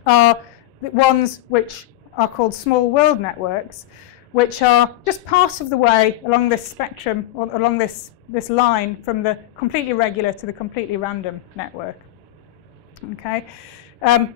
are the ones which are called small world networks, which are just part of the way along this spectrum, or along this line from the completely regular to the completely random network. Okay,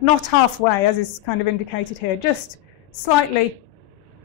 not halfway, as is kind of indicated here, just slightly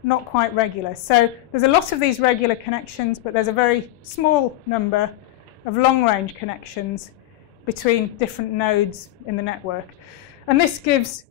not quite regular. So there's a lot of these regular connections, but there's a very small number of long-range connections between different nodes in the network. And this gives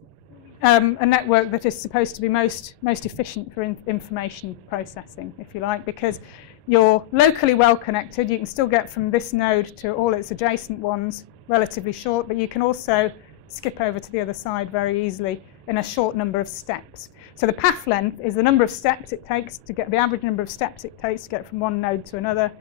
a network that is supposed to be most efficient for information processing, if you like, because you're locally well connected. You can still get from this node to all its adjacent ones relatively short, but you can also skip over to the other side very easily in a short number of steps. So the path length is the number of steps it takes to get, the average number of steps it takes to get from one node to another,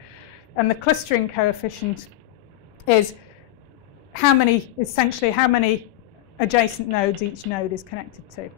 and the clustering coefficient is essentially how many adjacent nodes each node is connected to.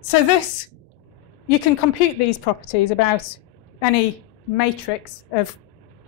So this, you can compute these properties about any matrix of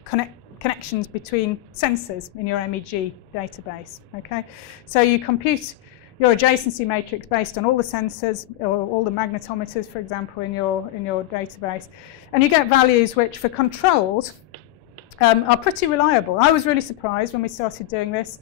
connections between sensors in your MEG database. Okay, so you compute your adjacency matrix based on all the sensors or all the magnetometers, for example, in your database, and you get values which, for controls, are pretty reliable. I was really surprised when we started doing this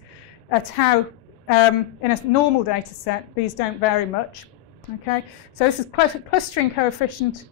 at how in a normal data set these don't vary much. Okay, so this is clustering coefficient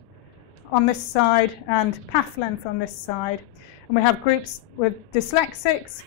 on this side and path length on this side, and we have groups with dyslexics,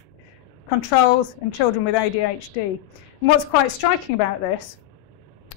controls, and children with ADHD. And what's quite striking about this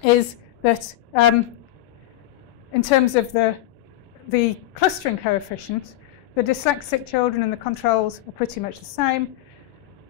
is that in terms of the clustering coefficient, the dyslexic children and the controls are pretty much the same,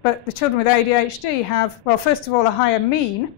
but the children with ADHD have, well, first of all, a higher mean,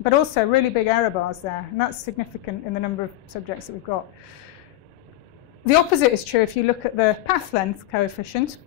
but also really big error bars there, and that's significant in the number of subjects that we've got. The opposite is true if you look at the path length coefficient.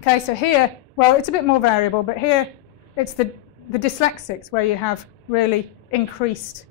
Okay, so here, well, it's a bit more variable, but here it's the dyslexics where you have really increased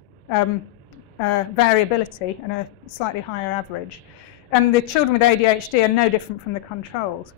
variability and a slightly higher average. And the children with ADHD are no different from the controls.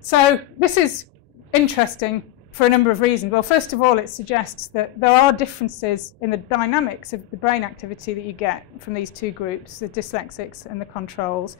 So this is interesting for a number of reasons. Well, first of all, it suggests that there are differences in the dynamics of the brain activity that you get from these two groups, the dyslexics and the controls.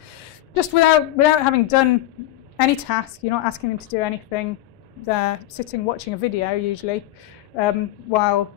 Just without having done any task, you're not asking them to do anything. They're sitting watching a video usually while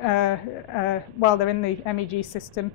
they're in the MEG system.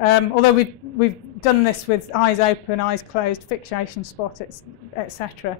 Although we've done this with eyes open, eyes closed, fixation spot, etc.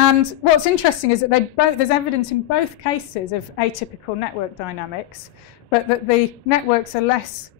And what's interesting is that there's evidence in both cases of atypical network dynamics, but that the networks are less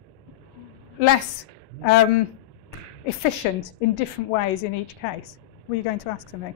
efficient in different ways in each case. Were you going to ask something?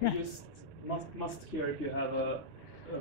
Yeah. You just must hear if you have a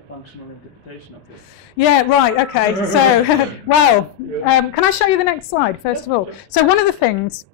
functional interpretation of this. Yeah, right, okay. So, well, can I show you the next slide, first of all? So one of the things,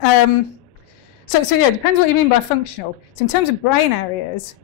so yeah, it depends what you mean by functional. So in terms of brain areas,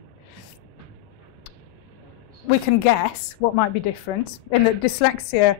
we can guess what might be different. In that dyslexia,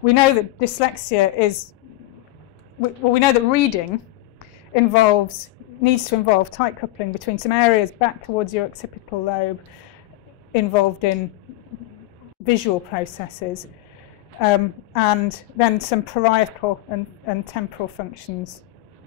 we know that dyslexia is, well, we know that reading needs to involve tight coupling between some areas back towards your occipital lobe involved in visual processes, and then some parietal and temporal functions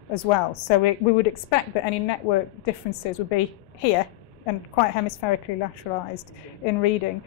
as well. So we would expect that any network differences would be here and quite hemispherically lateralized in reading.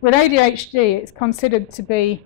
With ADHD, it's considered to be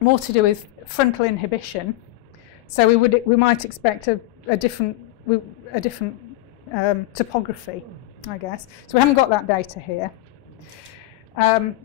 more to do with frontal inhibition. So we might expect a different topography, I guess. So we haven't got that data here.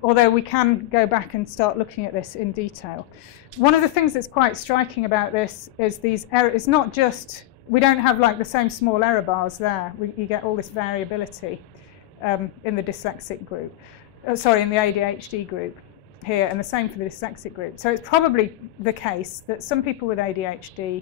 Although we can go back and start looking at this in detail. One of the things that's quite striking about this is these errors. It's not just, we don't have like the same small error bars there. You get all this variability in the dyslexic group. In the ADHD group here, and the same for the dyslexic group. So it's probably the case that some people with ADHD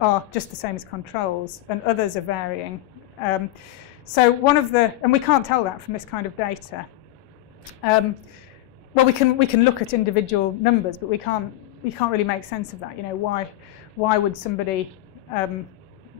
are just the same as controls, and others are varying. So one of the, and we can't tell that from this kind of data. Well, we can look at individual numbers, but we can't really make sense of that. You know, why would somebody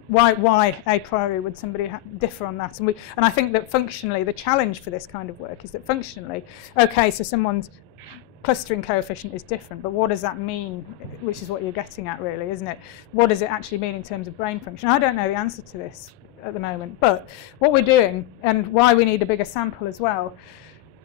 why a priori would somebody differ on that? And I think that functionally, the challenge for this kind of work is that functionally, okay, so someone's clustering coefficient is different, but what does that mean? Which is what you're getting at, really, isn't it? What does it actually mean in terms of brain function? I don't know the answer to this at the moment, but what we're doing, and why we need a bigger sample as well,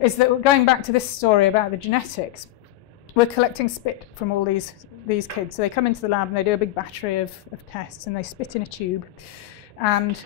is that we're going back to this story about the genetics. We're collecting spit from all these kids. So they come into the lab and they do a big battery of tests, and they spit in a tube. And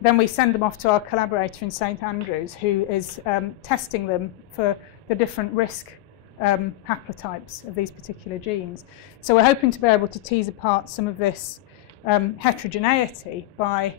then we send them off to our collaborator in St Andrews, who is testing them for the different risk haplotypes of these particular genes. So we're hoping to be able to tease apart some of this heterogeneity by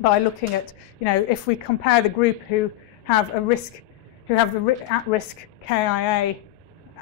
looking at, you know, if we compare the group who have the at-risk KIA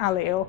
allele,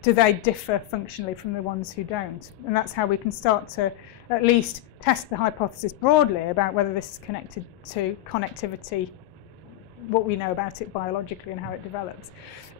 do they differ functionally from the ones who don't? And that's how we can start to at least test the hypothesis broadly about whether this is connected to connectivity, what we know about it biologically and how it develops.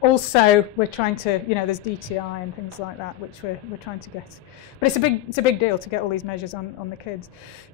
Also, we're trying to, you know, there's DTI and things like that, which we're trying to get. But it's a big deal to get all these measures on the kids.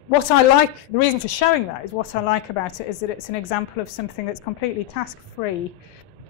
What I like, the reason for showing that is what I like about it is that it's an example of something that's completely task-free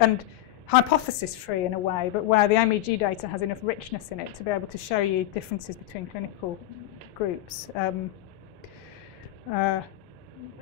and hypothesis-free in a way, but where the MEG data has enough richness in it to be able to show you differences between clinical groups. And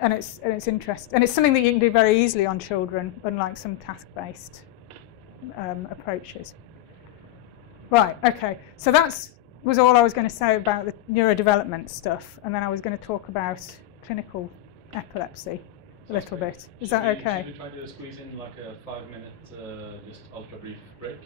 it's interesting, and it's something that you can do very easily on children, unlike some task-based approaches. Right, okay, so that was all I was going to say about the neurodevelopment stuff, and then I was going to talk about clinical epilepsy a little bit. Is that okay? Should we try to squeeze in like a 5-minute, just ultra brief break?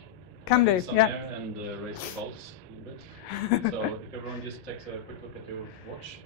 Can do, yeah. And raise the pulse a little bit. So if everyone just takes a quick look at your watch.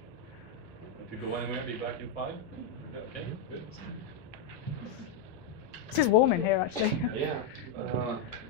If you go anywhere, be back in 5. Okay, good. This is warm in here, actually. Yeah.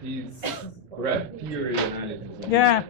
These graph theory analysis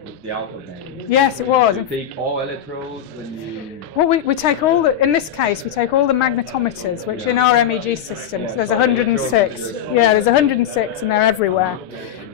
with the alpha band. Yes, it was. You take all electrodes when you... Well, we take all the, in this case, we take all the magnetometers, which in our MEG systems, there's 106. Yeah, there's 106 and they're everywhere.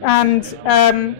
And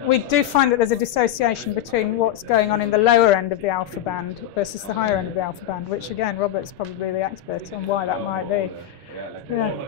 we do find that there's a dissociation between what's going on in the lower end of the alpha band versus the higher end of the alpha band, which again, Robert's probably the expert on why that might be. Yeah.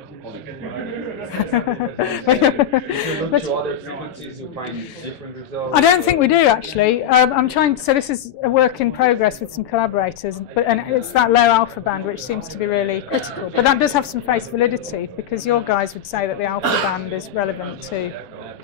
If you look to other frequencies, you find different results. I don't think we do, actually. I'm trying. So this is a work in progress with some collaborators, and it's that low alpha band which seems to be really critical. But that does have some face validity, because your guys would say that the alpha band is relevant to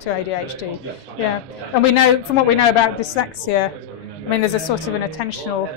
ADHD. Yeah, and we know from what we know about dyslexia. I mean, there's a sort of an attentional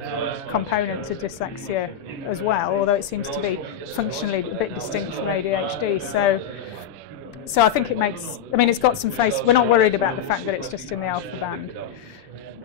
component to dyslexia as well, although it seems to be functionally a bit distinct from ADHD. So I think it makes, I mean, it's got some face, we're not worried about the fact that it's just in the alpha band.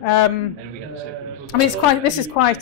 I mean, this is quite,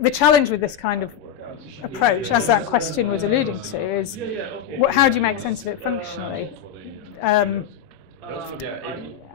the challenge with this kind of approach, as that question was alluding to, is how do you make sense of it functionally?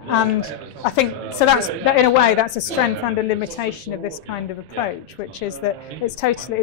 And I think, so that's, in a way, that's a strength and a limitation of this kind of approach, which is that it's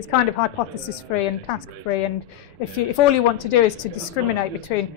kind of hypothesis-free and task-free, and if all you want to do is to discriminate between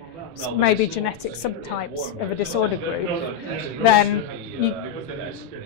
maybe genetic subtypes of a disorder group, then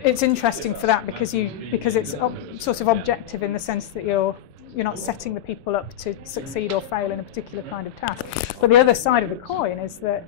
it's interesting for that because it's sort of objective in the sense that you're not setting the people up to succeed or fail in a particular kind of task. But the other side of the coin is that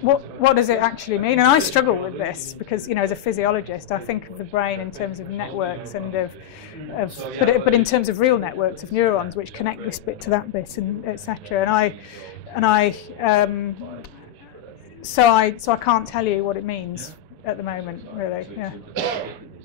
what does it actually mean? And I struggle with this because, you know, as a physiologist, I think of the brain in terms of networks and but in terms of real networks of neurons which connect this bit to that bit and etc. So I can't tell you what it means at the moment, really. Yeah.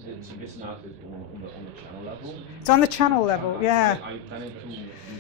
It's on the channel level. It's on the channel level, yeah. Are you planning to do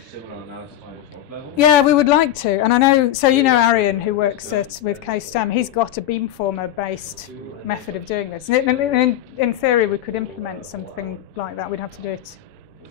similar analysis on the top level? Yeah, we would like to. And I know, so you know Arian, who works with K-STEM, he's got a beamformer-based method of doing this. And in theory, we could implement something like that. We'd have to do it,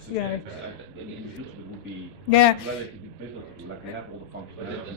you know. In the future, it would be relatively visual, like we have all the functionalities.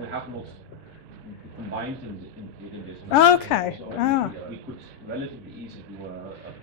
We have not combined within this. Okay. So we could relatively easily do a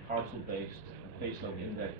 partial-based face level index,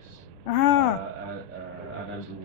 and then do.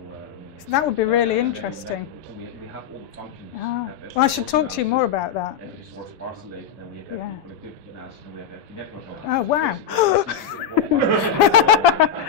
So that would be really interesting. So we have all the functions. Well, I should talk to you more about that. And if it's more sparse-related, then we have connectivity analysis, and we have the network. Oh wow!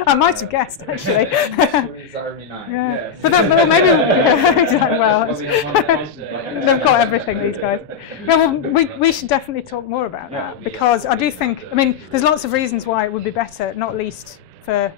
I might have guessed actually. Yeah. But then, well, maybe they've got everything, these guys. Yeah, well, we should definitely talk more about that, because I do think, I mean, there's lots of reasons why it would be better, not least for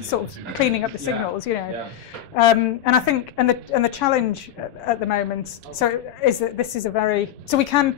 sort of cleaning up the signals, you know. And I think, and the challenge at the moment, so is that this is a very, so we can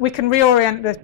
reorient the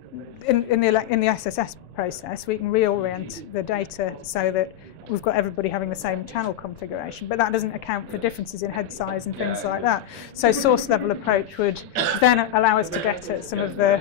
in the SSS process, we can reorient the data so that we've got everybody having the same channel configuration, but that doesn't account for differences in head size and things like that. So source level approach would then allow us to get at some of the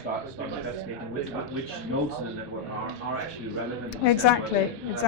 start investigating which nodes in the network are actually relevant. Exactly. Just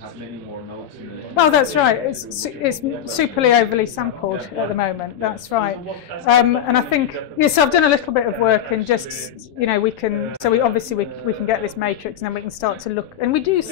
have many more nodes in the well, that's right. It's superly overly sampled at the moment. That's right. And I think, yeah, so I've done a little bit of work in just, you know, we can get this matrix, and then we can start to look, and we do.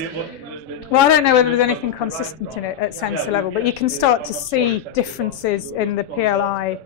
Well, I don't know whether there's anything consistent in it at sensor level, but you can start to see differences in the PLI,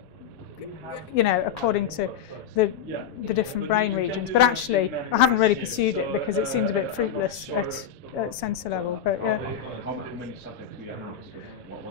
you know, according to the different brain regions. But actually, I haven't really pursued it because it seems a bit fruitless at sensor level. But yeah. How many subjects do you have?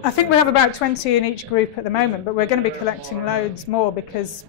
I think we have about 20 in each group at the moment, but we're going to be collecting loads more because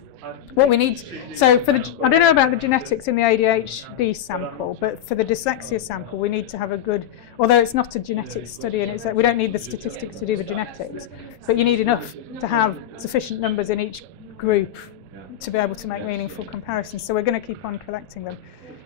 what we need, so for the, I don't know about the genetics in the ADHD sample, but for the dyslexia sample we need to have a good, although it's not a genetic study and we don't need the statistics to do the genetics, but you need enough to have sufficient numbers in each group to be able to make meaningful comparisons. So we're going to keep on collecting them.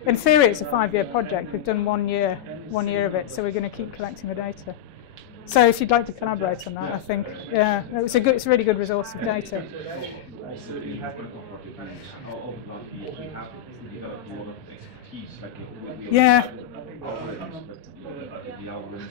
In theory it's a 5-year project, we've done 1 year of it, so we're going to keep collecting the data. So if you'd like to collaborate on that, I think, yeah, it's a really good resource of data. Yeah. The algorithms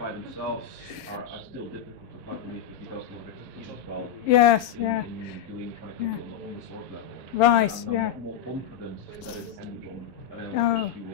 by themselves are still difficult to plug in because of the expertise as well. Yes, yeah. In doing connectivity on the source level. Right, yeah. More confident that it's anyone.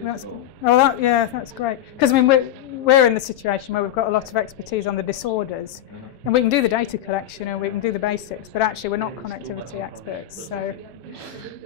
That's great. Because I mean, we're in the situation where we've got a lot of expertise on the disorders, and we can do the data collection and we can do the basics, but actually we're not connectivity experts. So,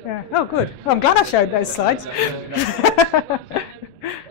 yeah. Oh, good. Well, I'm glad I showed those slides.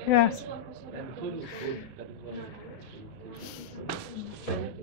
Yes. Can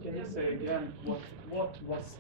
you say again what was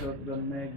the MEG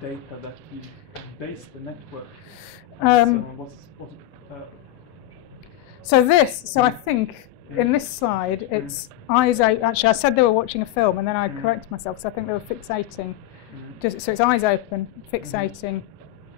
data that we based the network on? So I think in this slide it's eyes open. Actually, I said they were watching a film, and then I corrected myself. So I think they were fixating. So it's eyes open, fixating,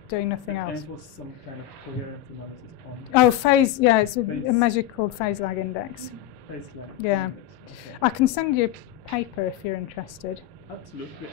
doing nothing else. And it was some kind of coherence analysis point. Oh, phase. Yeah, it's a measure called phase lag index. Phase lag. Yeah, index. Okay. I can send you a paper if you're interested. Absolutely.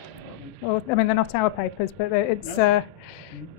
Well, I mean, they're not our papers, but it's. If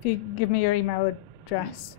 you give me your email address,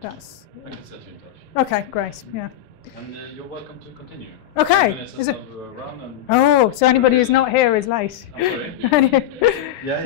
that's. I can set you in touch. Okay, great. Yeah. And you're welcome to continue. Okay. Is it? Run and oh, so anybody who's not here is late. I'm sorry.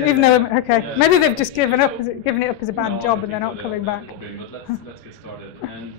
Even though, okay, maybe they've just given it up as a bad job and they're not coming back. Problem, but let's get started. And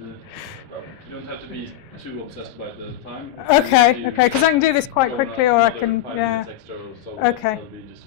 you don't have to be too obsessed by the time. Okay, because I can do this quite quickly, or I can, yeah. Extra, so okay. That'll be just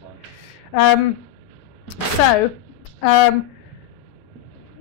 fine.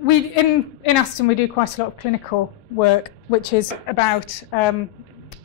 We in Aston we do quite a lot of clinical work, which is about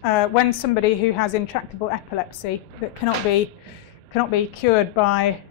when somebody who has intractable epilepsy that cannot be cured by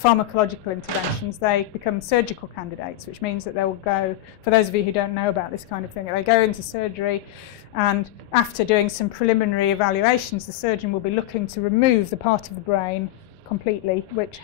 pharmacological interventions, they become surgical candidates, which means that they will go, for those of you who don't know about this kind of thing, they go into surgery, and after doing some preliminary evaluations, the surgeon will be looking to remove the part of the brain completely which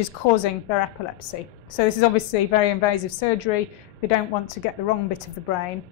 is causing their epilepsy. So this is obviously very invasive surgery. They don't want to get the wrong bit of the brain.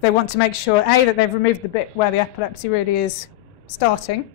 They want to make sure, A, that they've removed the bit where the epilepsy really is starting,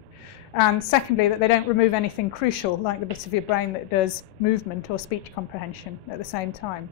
and secondly, that they don't remove anything crucial, like the bit of your brain that does movement or speech comprehension at the same time.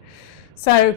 So,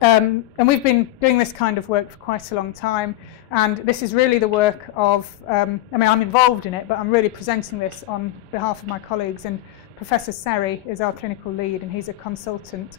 and we've been doing this kind of work for quite a long time, and this is really the work of, I mean, I'm involved in it, but I'm really presenting this on behalf of my colleagues, and Professor Seri is our clinical lead, and he's a consultant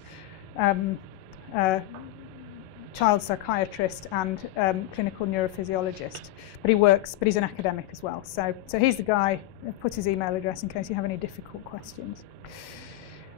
child psychiatrist and clinical neurophysiologist, but he's an academic as well. So he's the guy. I've put his email address in case you have any difficult questions.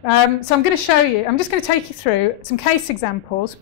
So I'm going to show you. I'm just going to take you through some case examples,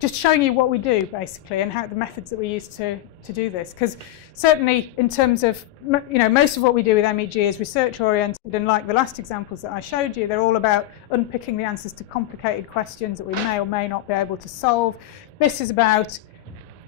just showing you what we do basically and how the methods that we use to do this. Because certainly in terms of, you know, most of what we do with MEG is research oriented, and like the last examples that I showed you, they're all about unpicking the answers to complicated questions that we may or may not be able to solve. This is about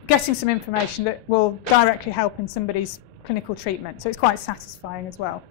getting some information that will directly help in somebody's clinical treatment. So it's quite satisfying as well.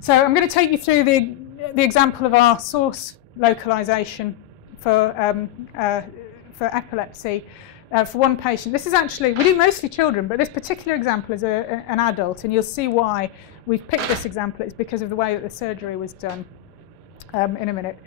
So I'm going to take you through the example of our source localization for epilepsy for one patient. This is actually, we do mostly children, but this particular example is an adult, and you'll see why we've picked this example. It's because of the way that the surgery was done in a minute.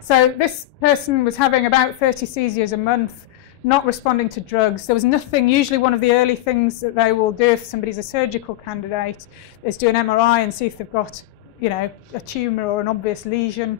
So this person was having about 30 seizures a month, not responding to drugs. There was nothing. Usually one of the early things that they will do if somebody's a surgical candidate is do an MRI and see if they've got, you know, a tumour or an obvious lesion.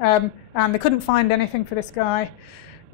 And they couldn't find anything for this guy.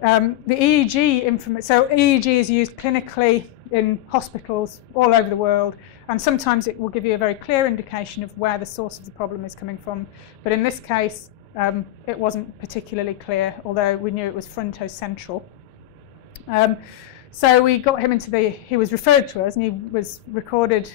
The EEG information, so EEG is used clinically in hospitals all over the world, and sometimes it will give you a very clear indication of where the source of the problem is coming from. But in this case, it wasn't particularly clear, although we knew it was frontocentral. So we got him he was referred to us, and he was recorded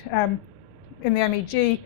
in the MEG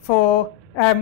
for,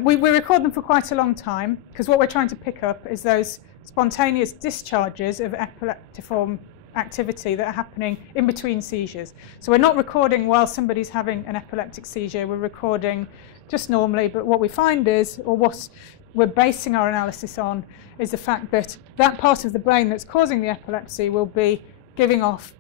we record them for quite a long time, because what we're trying to pick up is those spontaneous discharges of epileptiform activity that are happening in between seizures. So we're not recording while somebody's having an epileptic seizure, we're recording just normally, but what we find is, or what we're basing our analysis on, is the fact that that part of the brain that's causing the epilepsy will be giving off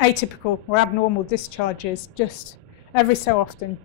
atypical or abnormal discharges just every so often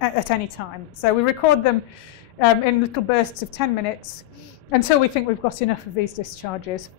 at any time. So we record them in little bursts of 10 minutes until we think we've got enough of these discharges,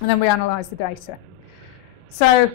and then we analyse the data. So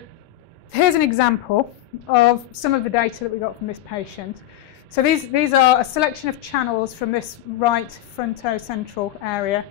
here's an example of some of the data that we got from this patient. So these are a selection of channels from this right frontocentral area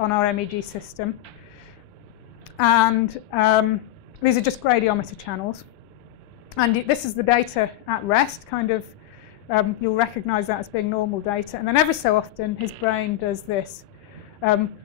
on our MEG system. And these are just gradiometer channels. And this is the data at rest, kind of, you'll recognise that as being normal data. And then every so often his brain does this,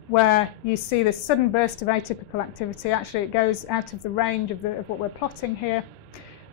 where you see this sudden burst of atypical activity. Actually it goes out of the range of what we're plotting here.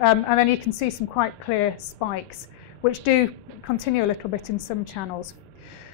And then you can see some quite clear spikes, which do continue a little bit in some channels.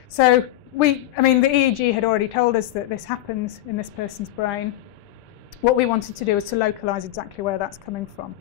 So I mean, the EEG had already told us that this happens in this person's brain. What we wanted to do was to localise exactly where that's coming from.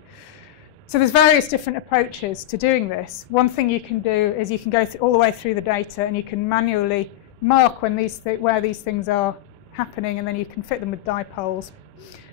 So there's various different approaches to doing this. One thing you can do is you can go all the way through the data, and you can manually mark where these things are happening, and then you can fit them with dipoles.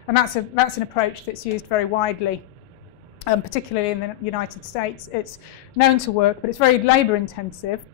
And that's an approach that's used very widely, particularly in the United States. It's known to work, but it's very labour intensive,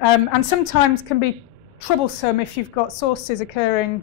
and sometimes can be troublesome if you've got sources occurring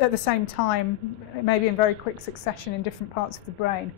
at the same time, maybe in very quick succession in different parts of the brain,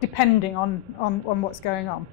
depending on what's going on.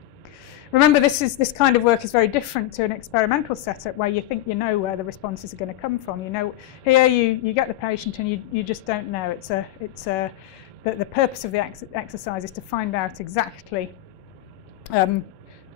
Remember, this kind of work is very different to an experimental setup where you think you know where the responses are going to come from. You know, here you get the patient and you just don't know. The purpose of the exercise is to find out exactly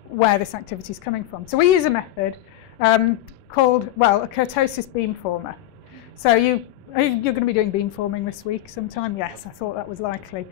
where this activity is coming from. So we use a method called, well, a kurtoisis beamformer. So You're going to be doing beamforming this week sometime? Yes, I thought that was likely.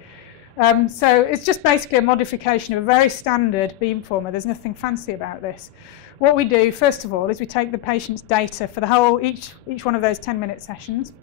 So it's just basically a modification of a very standard beamformer. There's nothing fancy about this. What we do, first of all, is we take the patient's data for the whole, each one of those 10-minute sessions,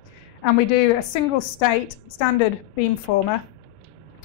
and we do a single state standard beamformer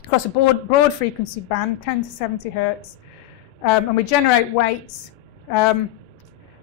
across a broad frequency band, 10 to 70 hertz, and we generate weights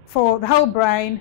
for the whole brain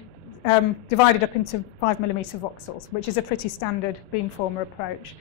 divided up into 5mm voxels, which is a pretty standard beamformer approach.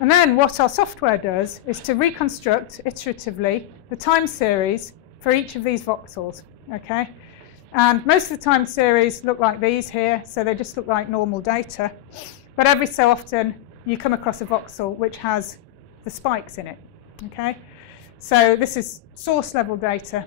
And then what our software does is to reconstruct iteratively the time series for each of these voxels. Okay, and most of the time series look like these here, so they just look like normal data. But every so often you come across a voxel which has the spikes in it. Okay, so this is source level data.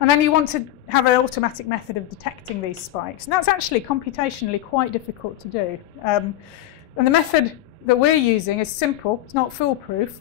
And then you want to have an automatic method of detecting these spikes. And that's actually computationally quite difficult to do. And the method that we're using is simple, it's not foolproof.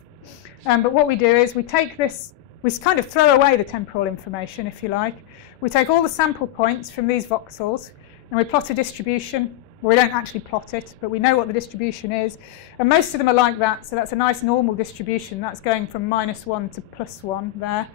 But what we do is we take this, we kind of throw away the temporal information, if you like. We take all the sample points from these voxels and we plot a distribution. Well, we don't actually plot it, but we know what the distribution is. And most of them are like that, so that's a nice normal distribution. That's going from -1 to +1 there.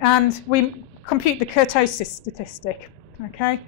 And we compute the kurtoisis statistic, okay?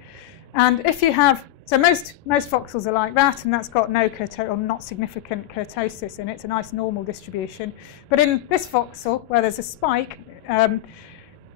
And if you have, so most voxels are like that, and that's got no or not significant kurtosis in it. It's a nice normal distribution. But in this voxel, where there's a spike,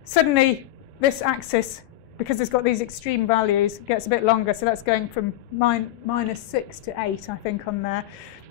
suddenly this axis, because it's got these extreme values, gets a bit longer. So that's going from -6 to 8, I think, on there.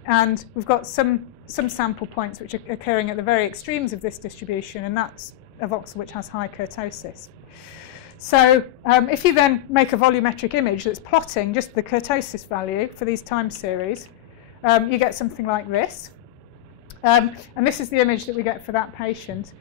And we've got some sample points which are occurring at the very extremes of this distribution, and that's a voxel which has high kurtosis. So if you then make a volumetric image that's plotting just the kurtosis value for these time series, you get something like this. And this is the image that we get for that patient,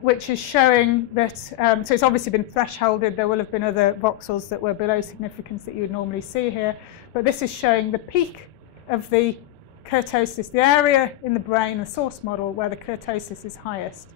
which is showing that, so it's obviously been thresholded. There will have been other voxels that were below significance that you would normally see here. But this is showing the peak of the kurtosis, the area in the brain, the source model, where the kurtosis is highest.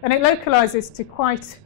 And it localizes to quite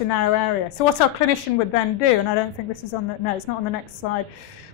a narrow area. So what our clinician would then do, and I don't think this is on the, no, it's not on the next slide.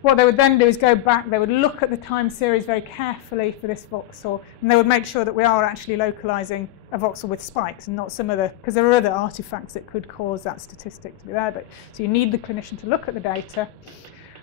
What they would then do is go back, they would look at the time series very carefully for this voxel, and they would make sure that we are actually localizing a voxel with spikes and not some other, because there are other artifacts that could cause that statistic to be there. But so you need the clinician to look at the data.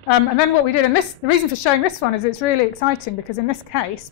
And then what we did, and the reason for showing this one is it's really exciting, because in this case,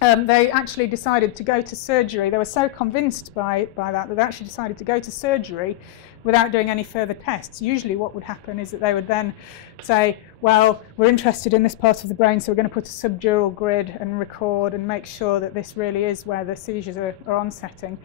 they actually decided to go to surgery. They were so convinced by that they actually decided to go to surgery without doing any further tests. Usually what would happen is that they would then say, well, we're interested in this part of the brain, so we're going to put a subdural grid and record and make sure that this really is where the seizures are onsetting.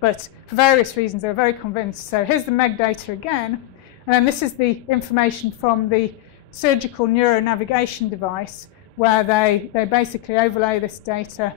But for various reasons, they were very convinced. So here's the MEG data again. And then this is the information from the surgical neuronavigation device, where they basically overlay this data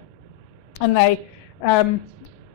and they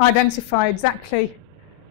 identify exactly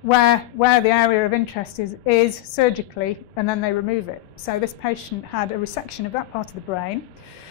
where the area of interest is surgically, and then they remove it. So this patient had a resection of that part of the brain.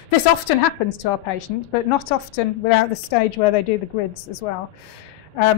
This often happens to our patients, but not often without the stage where they do the grids as well.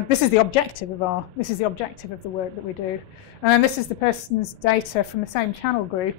This is the objective of the work that we do. And then this is the person's data from the same channel group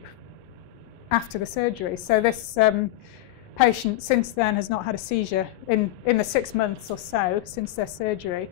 after the surgery. So this patient since then has not had a seizure in the 6 months or so since their surgery.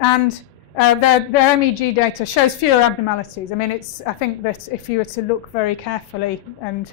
And their MEG data shows fewer abnormalities. I mean, I think that if you were to look very carefully and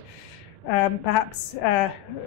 perhaps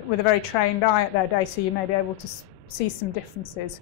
with a very trained eye at their data, you may be able to see some differences.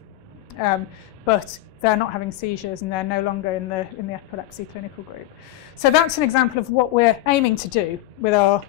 But they're not having seizures, and they're no longer in the epilepsy clinical group. So that's an example of what we're aiming to do with our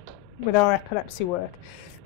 epilepsy work.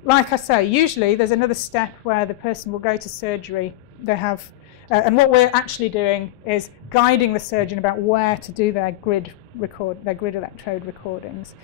Like I say, usually there's another step where the person will go to surgery. They have, and what we're actually doing is guiding the surgeon about where to do their grid electrode recordings.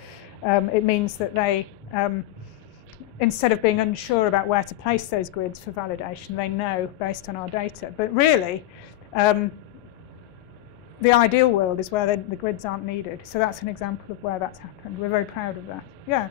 It means that they, instead of being unsure about where to place those grids for validation, they know based on our data. But really, the ideal world is where the grids aren't needed. So that's an example of where that's happened. We're very proud of that. Yeah.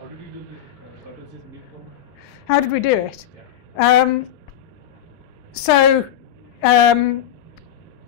How did you do this? Kurtosis beamformer? How did we do it? Yeah.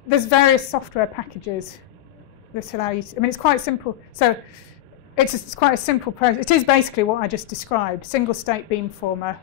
There's various software packages that allow you to, I mean, it's quite simple. So it's quite a simple process. It is basically what I just described: single state beamformer,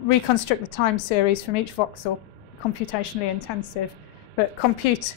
reconstruct the time series from each voxel, computationally intensive, but compute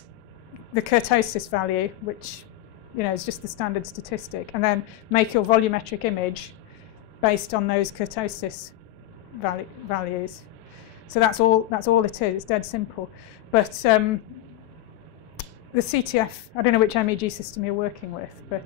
the kurtoisis value, which is just the standard statistic, and then make your volumetric image based on those kurtoisis values. So that's all it is. It's dead simple. But the CTF, I don't know which MEG system you're working with, but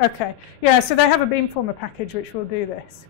okay, yeah. So they have a beamformer package which will do this.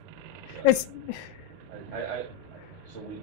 It's so we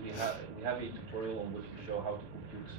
have a tutorial on which we show how to compute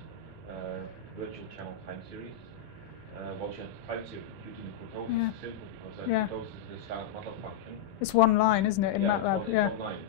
virtual channel time series. Once you have the time series computing the kurtosis is simple because kurtosis is a standard MATLAB function. It's one line, isn't it, in MATLAB? It's one line.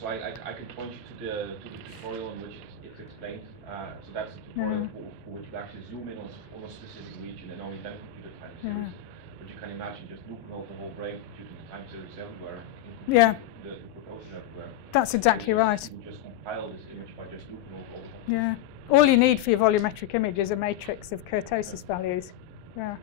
So I can point you to the tutorial in which it's explained. So that's the tutorial for which you actually zoom in on a specific region and only then compute the time series. But you can imagine just looping over the whole brain, computing the time series everywhere. The kurtosis everywhere. That's exactly right. You just compile this image by just looping over. Yeah. All you need for your volumetric image is a matrix of kurtosis values. Yeah.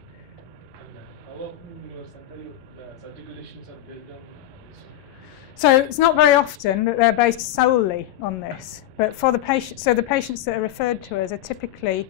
How often in your center such calculations are based on this? So it's not very often that they're based solely on this, but for the patient, so the patients that are referred to us are typically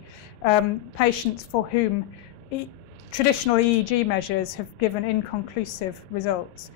patients for whom traditional EEG measures have given inconclusive results,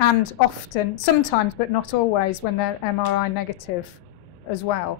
and often, sometimes but not always, when they're MRI negative as well.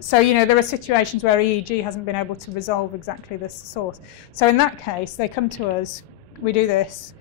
So there are situations where EEG hasn't been able to resolve exactly the source. So in that case, they come to us, we do this,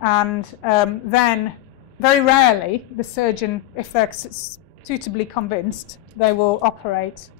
and then very rarely the surgeon, if they're suitably convinced, they will operate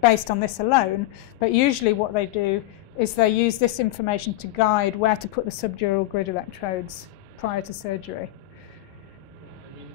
based on this alone. But usually what they do is they use this information to guide where to put the subdural grid electrodes prior to surgery. I mean,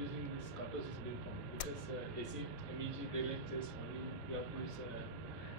using this kurtosis beamformer, because AC MEG guidelines says only you have to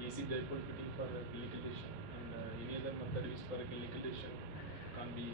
use AC dipole fitting for clinical decision, and any other method used for a clinical decision can't be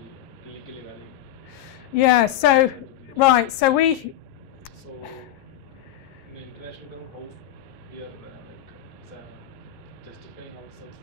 clinically valid. Yeah. So right. So we. So in the international term, how we are justifying ourselves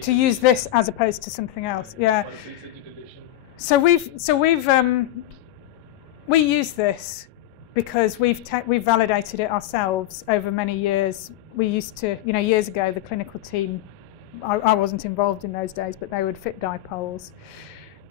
to use this as opposed to something else. Yeah. So we use this because we've validated it ourselves over many years. We used to, years ago, the clinical team, I wasn't involved in those days, but they would fit dipoles.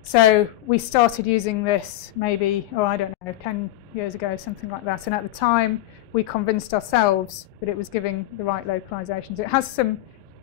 So we started using this maybe, 10 years ago, something like that. And at the time, we convinced ourselves that it was giving the right localizations. It has some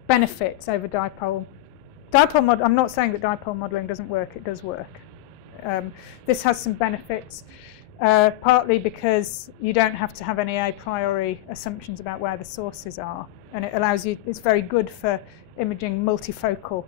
benefits over dipole. I'm not saying that dipole modelling doesn't work. It does work. This has some benefits, partly because you don't have to have any a priori assumptions about where the sources are, and it allows you. It's very good for imaging multifocal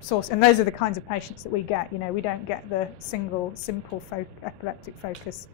source, and those are the kinds of patients that we get. We don't get the single, simple epileptic focus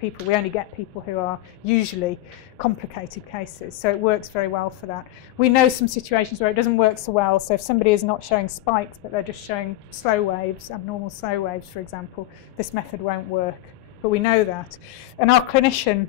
people. We only get people who are usually complicated cases, so it works very well for that. We know some situations where it doesn't work so well, so if somebody is not showing spikes but they're just showing slow waves, abnormal slow waves for example, this method won't work, but we know that. And our clinician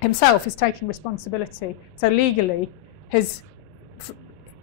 himself is taking responsibility, so legally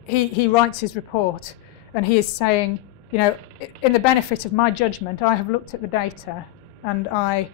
he writes his report and he is saying, in the benefit of my judgment, I have looked at the data and I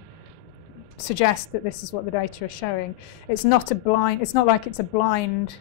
suggest that this is what the data are showing. It's not like it's a blind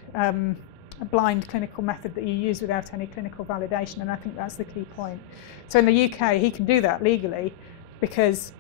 clinical method that you use without any clinical validation, and I think that's the key point. So in the UK he can do that legally because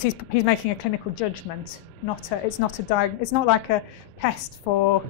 he's making a clinical judgment, it's not like a test for,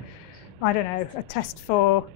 a test for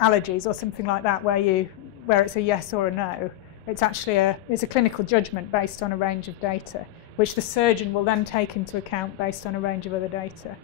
allergies or something like that where it's a yes or a no. It's actually a clinical judgment based on a range of data, which the surgeon will then take into account based on a range of other data.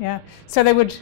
Yeah. So they would.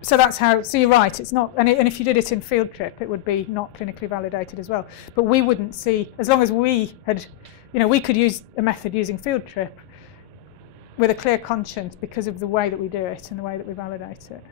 So that's how. So you're right. It's not. And if you did it in field trip, it would be not clinically validated as well. But we wouldn't see, as long as we had, we could use a method using field trip with a clear conscience because of the way that we do it and the way that we validate it.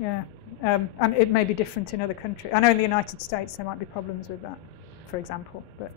Yeah. And it may be different in other countries. I know in the United States there might be problems with that, for example. But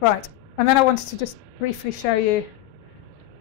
right, and then I wanted to just briefly show you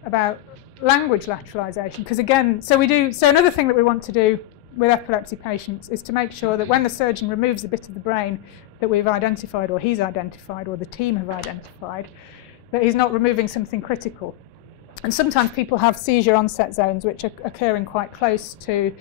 about language lateralization, because again, so another thing that we want to do with epilepsy patients is to make sure that when the surgeon removes a bit of the brain that we've identified, or he's identified, or the team have identified, that he's not removing something critical. And sometimes people have seizure onset zones which are occurring quite close to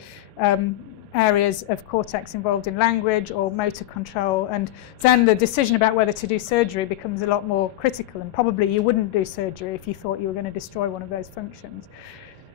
areas of cortex involved in language or motor control, and then the decision about whether to do surgery becomes a lot more critical, and probably you wouldn't do surgery if you thought you were going to destroy one of those functions.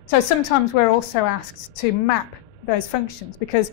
So sometimes we're also asked to map those functions because,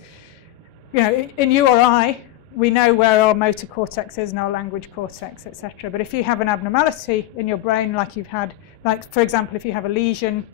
you know, in you or I, we know where our motor cortex is and our language cortex, etc. But if you have an abnormality in your brain, like you've had, like for example, if you have a lesion,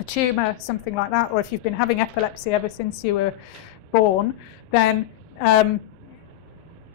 a tumour, something like that, or if you've been having epilepsy ever since you were born, then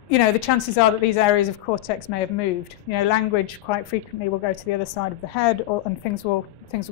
you know, the chances are that these areas of cortex may have moved. You know, language quite frequently will go to the other side of the head, and things will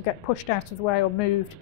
get pushed out of the way or moved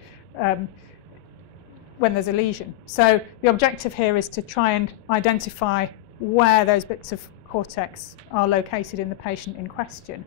when there's a lesion. So the objective here is to try and identify where those bits of cortex are located in the patient in question.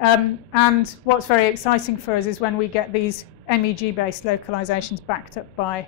And what's very exciting for us is when we get these MEG-based localizations backed up by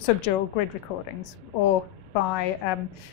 subdural grid recordings, or by,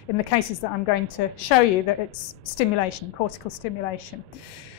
in the cases that I'm going to show you, that it's stimulation, cortical stimulation.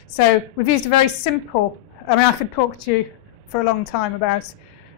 So we've used a very simple, I mean, I could talk to you for a long time about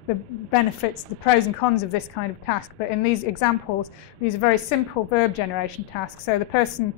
the benefits, the pros and cons of this kind of task, but in these examples, we use a very simple verb generation task. So the person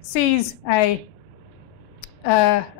sees a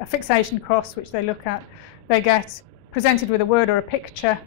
fixation cross, which they look at, they get presented with a word or a picture,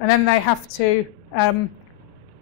and then they have to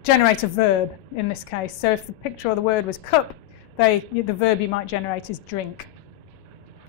generate a verb in this case. So if the picture or the word was cup, the verb you might generate is drink.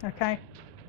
Okay,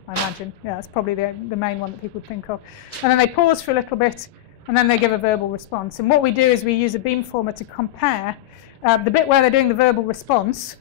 I imagine. Yeah, that's probably the main one that people would think of. And then they pause for a little bit, and then they give a verbal response. And what we do is we use a beamformer to compare the bit where they're doing the verbal response.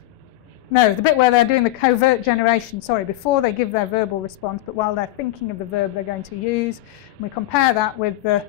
No, the bit where they're doing the covert generation, sorry, before they give their verbal response, but while they're thinking of the verb they're going to use. And we compare that with the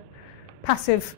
passive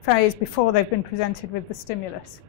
phase before they've been presented with the stimulus.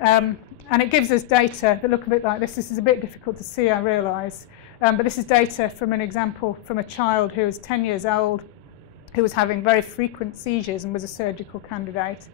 And it gives us data that look a bit like this. This is a bit difficult to see, I realise. But this is data from an example from a child who was 10 years old, who was having very frequent seizures and was a surgical candidate.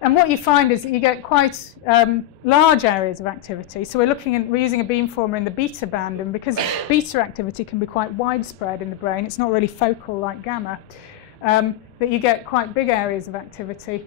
And what you find is that you get quite large areas of activity. So we're using a beamformer in the beta band, and because beta activity can be quite widespread in the brain, it's not really focal like gamma, that you get quite big areas of activity.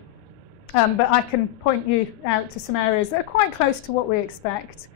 But I can point you out to some areas that are quite close to what we expect.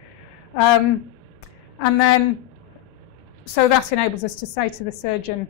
And then, so that enables us to say to the surgeon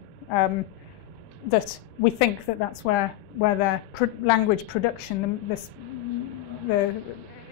that we think that that's where their language production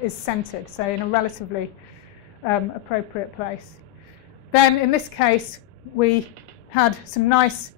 is centred, so in a relatively appropriate place. Then in this case, we had some nice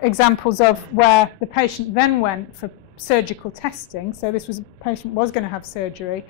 examples of where the patient then went for surgical testing. So this was a patient was going to have surgery,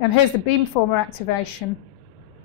and here's the beamformer activation,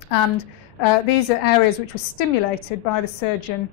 and these are areas which were stimulated by the surgeon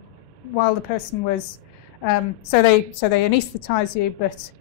while the person was so they anaesthetise you, but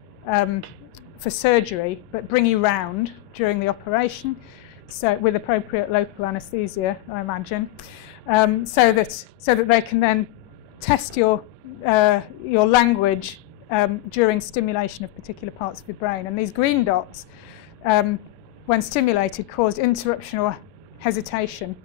for surgery, but bring you round during the operation, so with appropriate local anaesthesia, I imagine, so that they can then test your language during stimulation of particular parts of your brain. And these green dots, when stimulated, caused interruption or hesitation.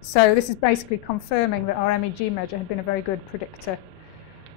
So this is basically confirming that our MEG measure had been a very good predictor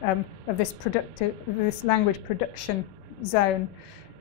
of this language production zone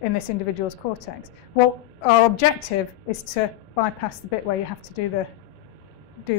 in this individual's cortex. Well, our objective is to bypass the bit where you have to do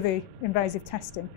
the invasive testing.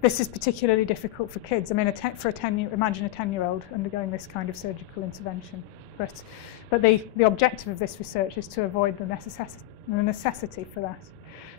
This is particularly difficult for kids. I mean, imagine a 10-year-old undergoing this kind of surgical intervention. But the objective of this research is to avoid the necessity for that.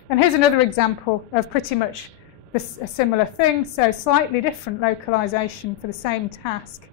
And here's another example of pretty much a similar thing, so slightly different localization for the same task.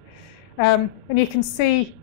And you can see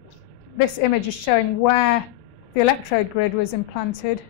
this image is showing where the electrode grid was implanted.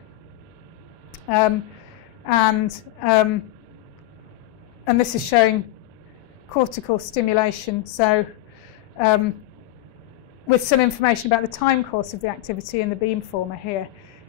And this is showing cortical stimulation, so with some information about the time course of the activity in the beamformer here.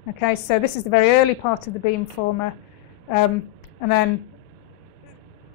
Okay, so this is the very early part of the beamformer, and then,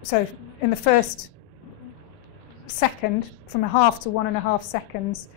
so in the first second, from 0.5 to 1.5 seconds,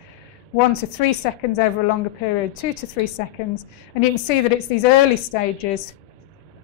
1 to 3 seconds over a longer period, 2 to 3 seconds, and you can see that it's these early stages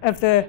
of the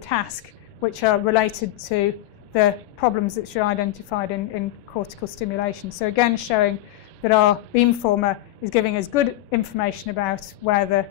task which are related to the problems that are identified in cortical stimulation. So again, showing that our beamformer is giving us good information about where the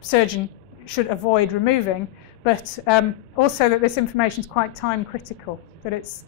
surgeon should avoid removing, but also that this information is quite time critical, that it's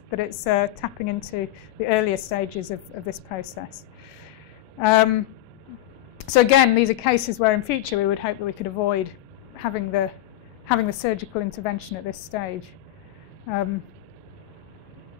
tapping into the earlier stages of this process. So again, these are cases where in future we would hope that we could avoid having the surgical intervention at this stage.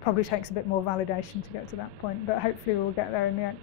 Probably takes a bit more validation to get to that point, but hopefully we'll get there in the end.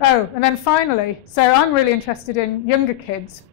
Oh, and then finally, so I'm really interested in younger kids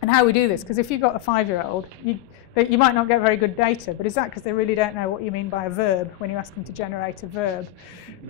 and how we do this, because if you've got a 5-year-old, you might not get very good data, but is that because they really don't know what you mean by a verb when you ask them to generate a verb?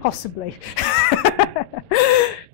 Possibly.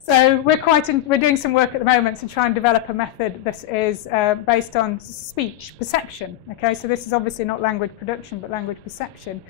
So we're doing some work at the moment to try and develop a method that is based on speech perception. Okay, so this is obviously not language production, but language perception.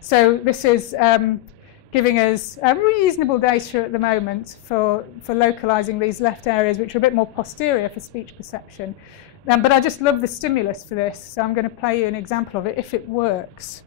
So this is giving us reasonable data at the moment for localizing these left areas, which are a bit more posterior for speech perception. But I just love the stimulus for this, so I'm going to play you an example of it if it works.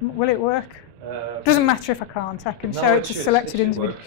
Will it work? Doesn't matter if I can't. I can show it to selected individuals.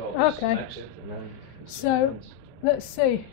Okay. So let's see.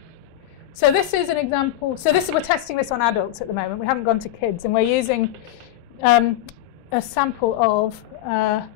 So this is an example. So we're testing this on adults at the moment. We haven't gone to kids, and we're using a sample of. Oh,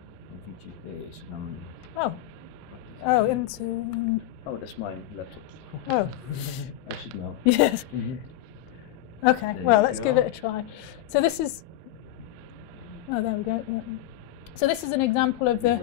that's my laptop. Oh. I should know. Yes. Mm-hmm. Okay. Well, let's give it a try. So this is. Oh, there we go. Yeah. So this is an example of the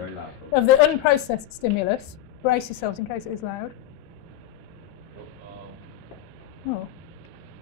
unprocessed stimulus. Brace yourselves in case it is loud. Oh.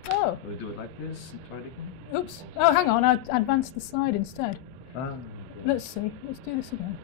Oh. Do we do it like this and try it again? Oops. Oh, hang on. I advanced the slide instead. Ah. Let's see. Let's do this again.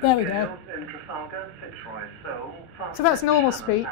There we go. So that's normal speech.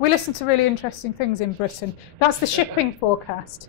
We listen to really interesting things in Britain. That's the shipping forecast,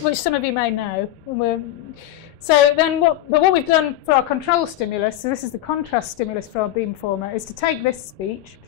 which some of you may know. So then what we've done for our control stimulus, so this is the contrast stimulus for our beamformer, is to take this speech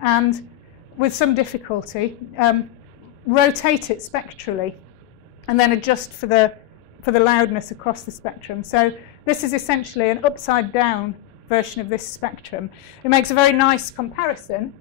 and, with some difficulty, rotate it spectrally and then adjust for the loudness across the spectrum. So this is essentially an upside-down version of this spectrum. It makes a very nice comparison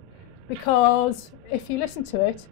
because if you listen to it,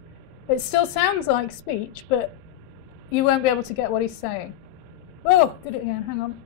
it still sounds like speech, but you won't be able to get what he's saying. Oh, did it again, hang on.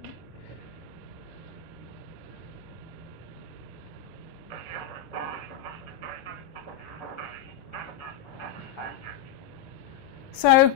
So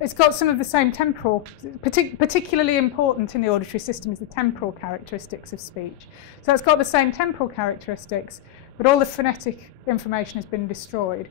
it's got some of the same temporal, particularly important in the auditory system is the temporal characteristics of speech. So it's got the same temporal characteristics, but all the phonetic information has been destroyed.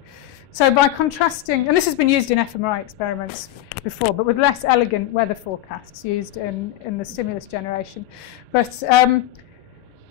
So by contrasting, and this has been used in fMRI experiments before, but with less elegant weather forecasts used in the stimulus generation. But the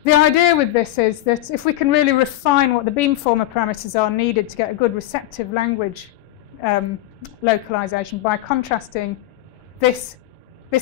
idea with this is that if we can really refine what the beamformer parameters are needed to get a good receptive language localization by contrasting this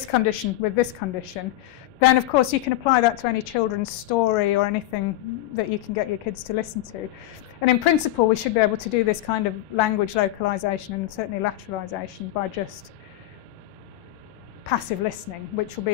condition with this condition, then of course you can apply that to any children's story or anything that you can get your kids to listen to. And in principle we should be able to do this kind of language localization and certainly lateralization by just passive listening, which will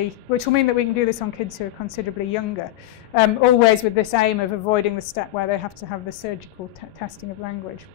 mean that we can do this on kids who are considerably younger, always with this aim of avoiding the step where they have to have the surgical testing of language.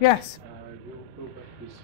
Yes. You prove this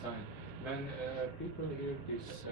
sign. When people hear this,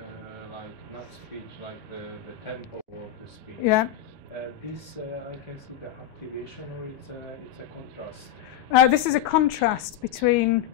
like not speech, like the tempo of the speech. Yeah. This I can see the activation, or it's a contrast. This is a contrast between.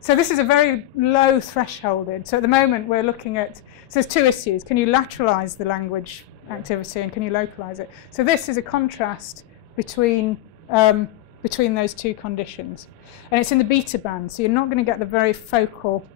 So this is a very low thresholded. So at the moment we're looking at. So there's two issues: can you lateralize the language activity, and can you localize it? So this is a contrast between those two conditions. And it's in the beta band, so you're not going to get the very focal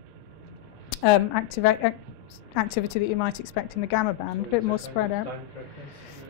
activity that you might expect in the gamma band, a bit more spread out.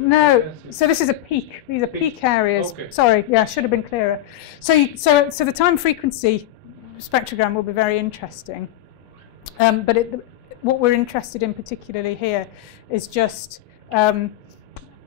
No, so this is a peak. These are peak areas. Okay. Sorry, yeah, should have been clearer. So the time frequency spectrogram will be very interesting, but what we're interested in particularly here is just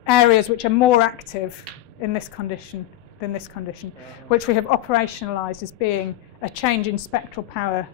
areas which are more active in this condition than this condition, which we have operationalized as being a change in spectral power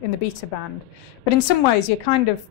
in the beta band. But in some ways you're kind of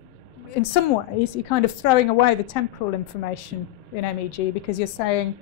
throwing away the temporal information in MEG, because you're saying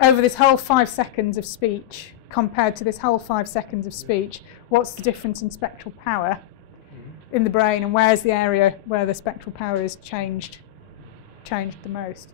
over this whole 5 seconds of speech compared to this whole 5 seconds of speech, what's the difference in spectral power in the brain, and where's the area where the spectral power is changed the most.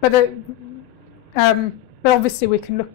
But obviously we can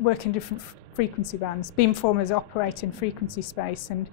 work in different frequency bands. Beamformers operate in frequency space, and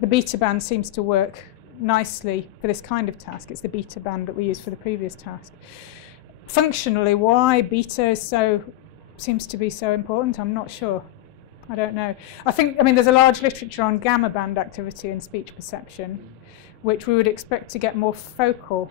the beta band seems to work nicely for this kind of task. It's the beta band that we used for the previous task. Functionally, why beta seems to be so important, I'm not sure. I don't know. I mean, there's a large literature on gamma band activity in speech perception, which we would expect to get more focal,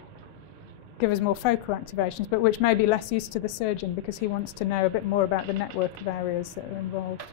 give us more focal activations, but which may be less use to the surgeon because he wants to know a bit more about the network of areas that are involved.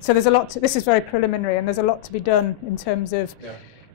So there's a lot this is very preliminary, and there's a lot to be done in terms of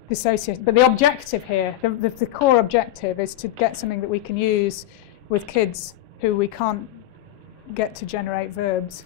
dissociation. But the objective here, the core objective, is to get something that we can use with kids who we can't get to generate verbs,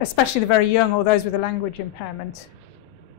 especially the very young or those with a language impairment.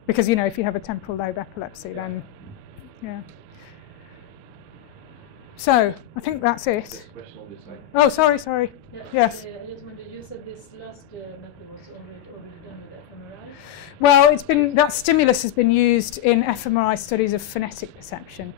Because, you know, if you have a temporal lobe epilepsy, then, yeah. So, I think that's it. Oh, sorry. Yeah, Yes. I just wondered, you said this last method was already done with fMRI? Well, that stimulus has been used in fMRI studies of phonetic perception,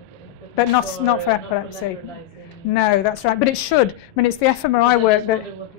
Okay, but not for epilepsy. No, that's right. But it should. I mean, it's the fMRI work that. What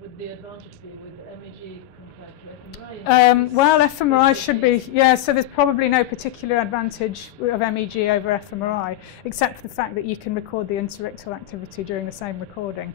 would the advantage be with MEG compared to fMRI? Well, fMRI should be, so there's probably no particular advantage of MEG over fMRI, except for the fact that you can record the interictal activity during the same recording.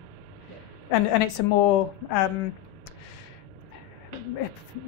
Yeah. And it's a more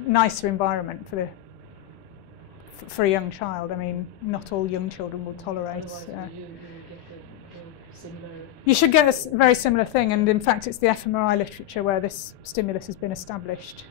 nicer environment for a young child. I mean, not all young children will tolerate. You should get a very similar thing, and in fact it's the fMRI literature where this stimulus has been established.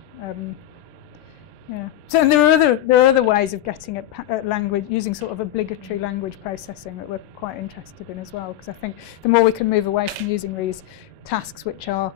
So, and there are other ways of getting at language, using sort of obligatory language processing, that we're quite interested in as well, because I think the more we can move away from using these tasks which are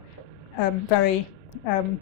very very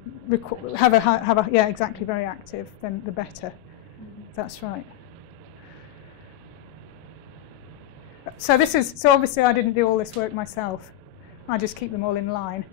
active, then the better. That's right. So obviously I didn't do all this work myself. I just keep them all in line.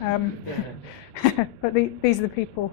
But these are the people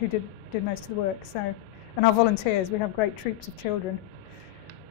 who did most of the work. So, and our volunteers, we have great troops of children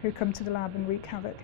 who come to the lab and wreak havoc.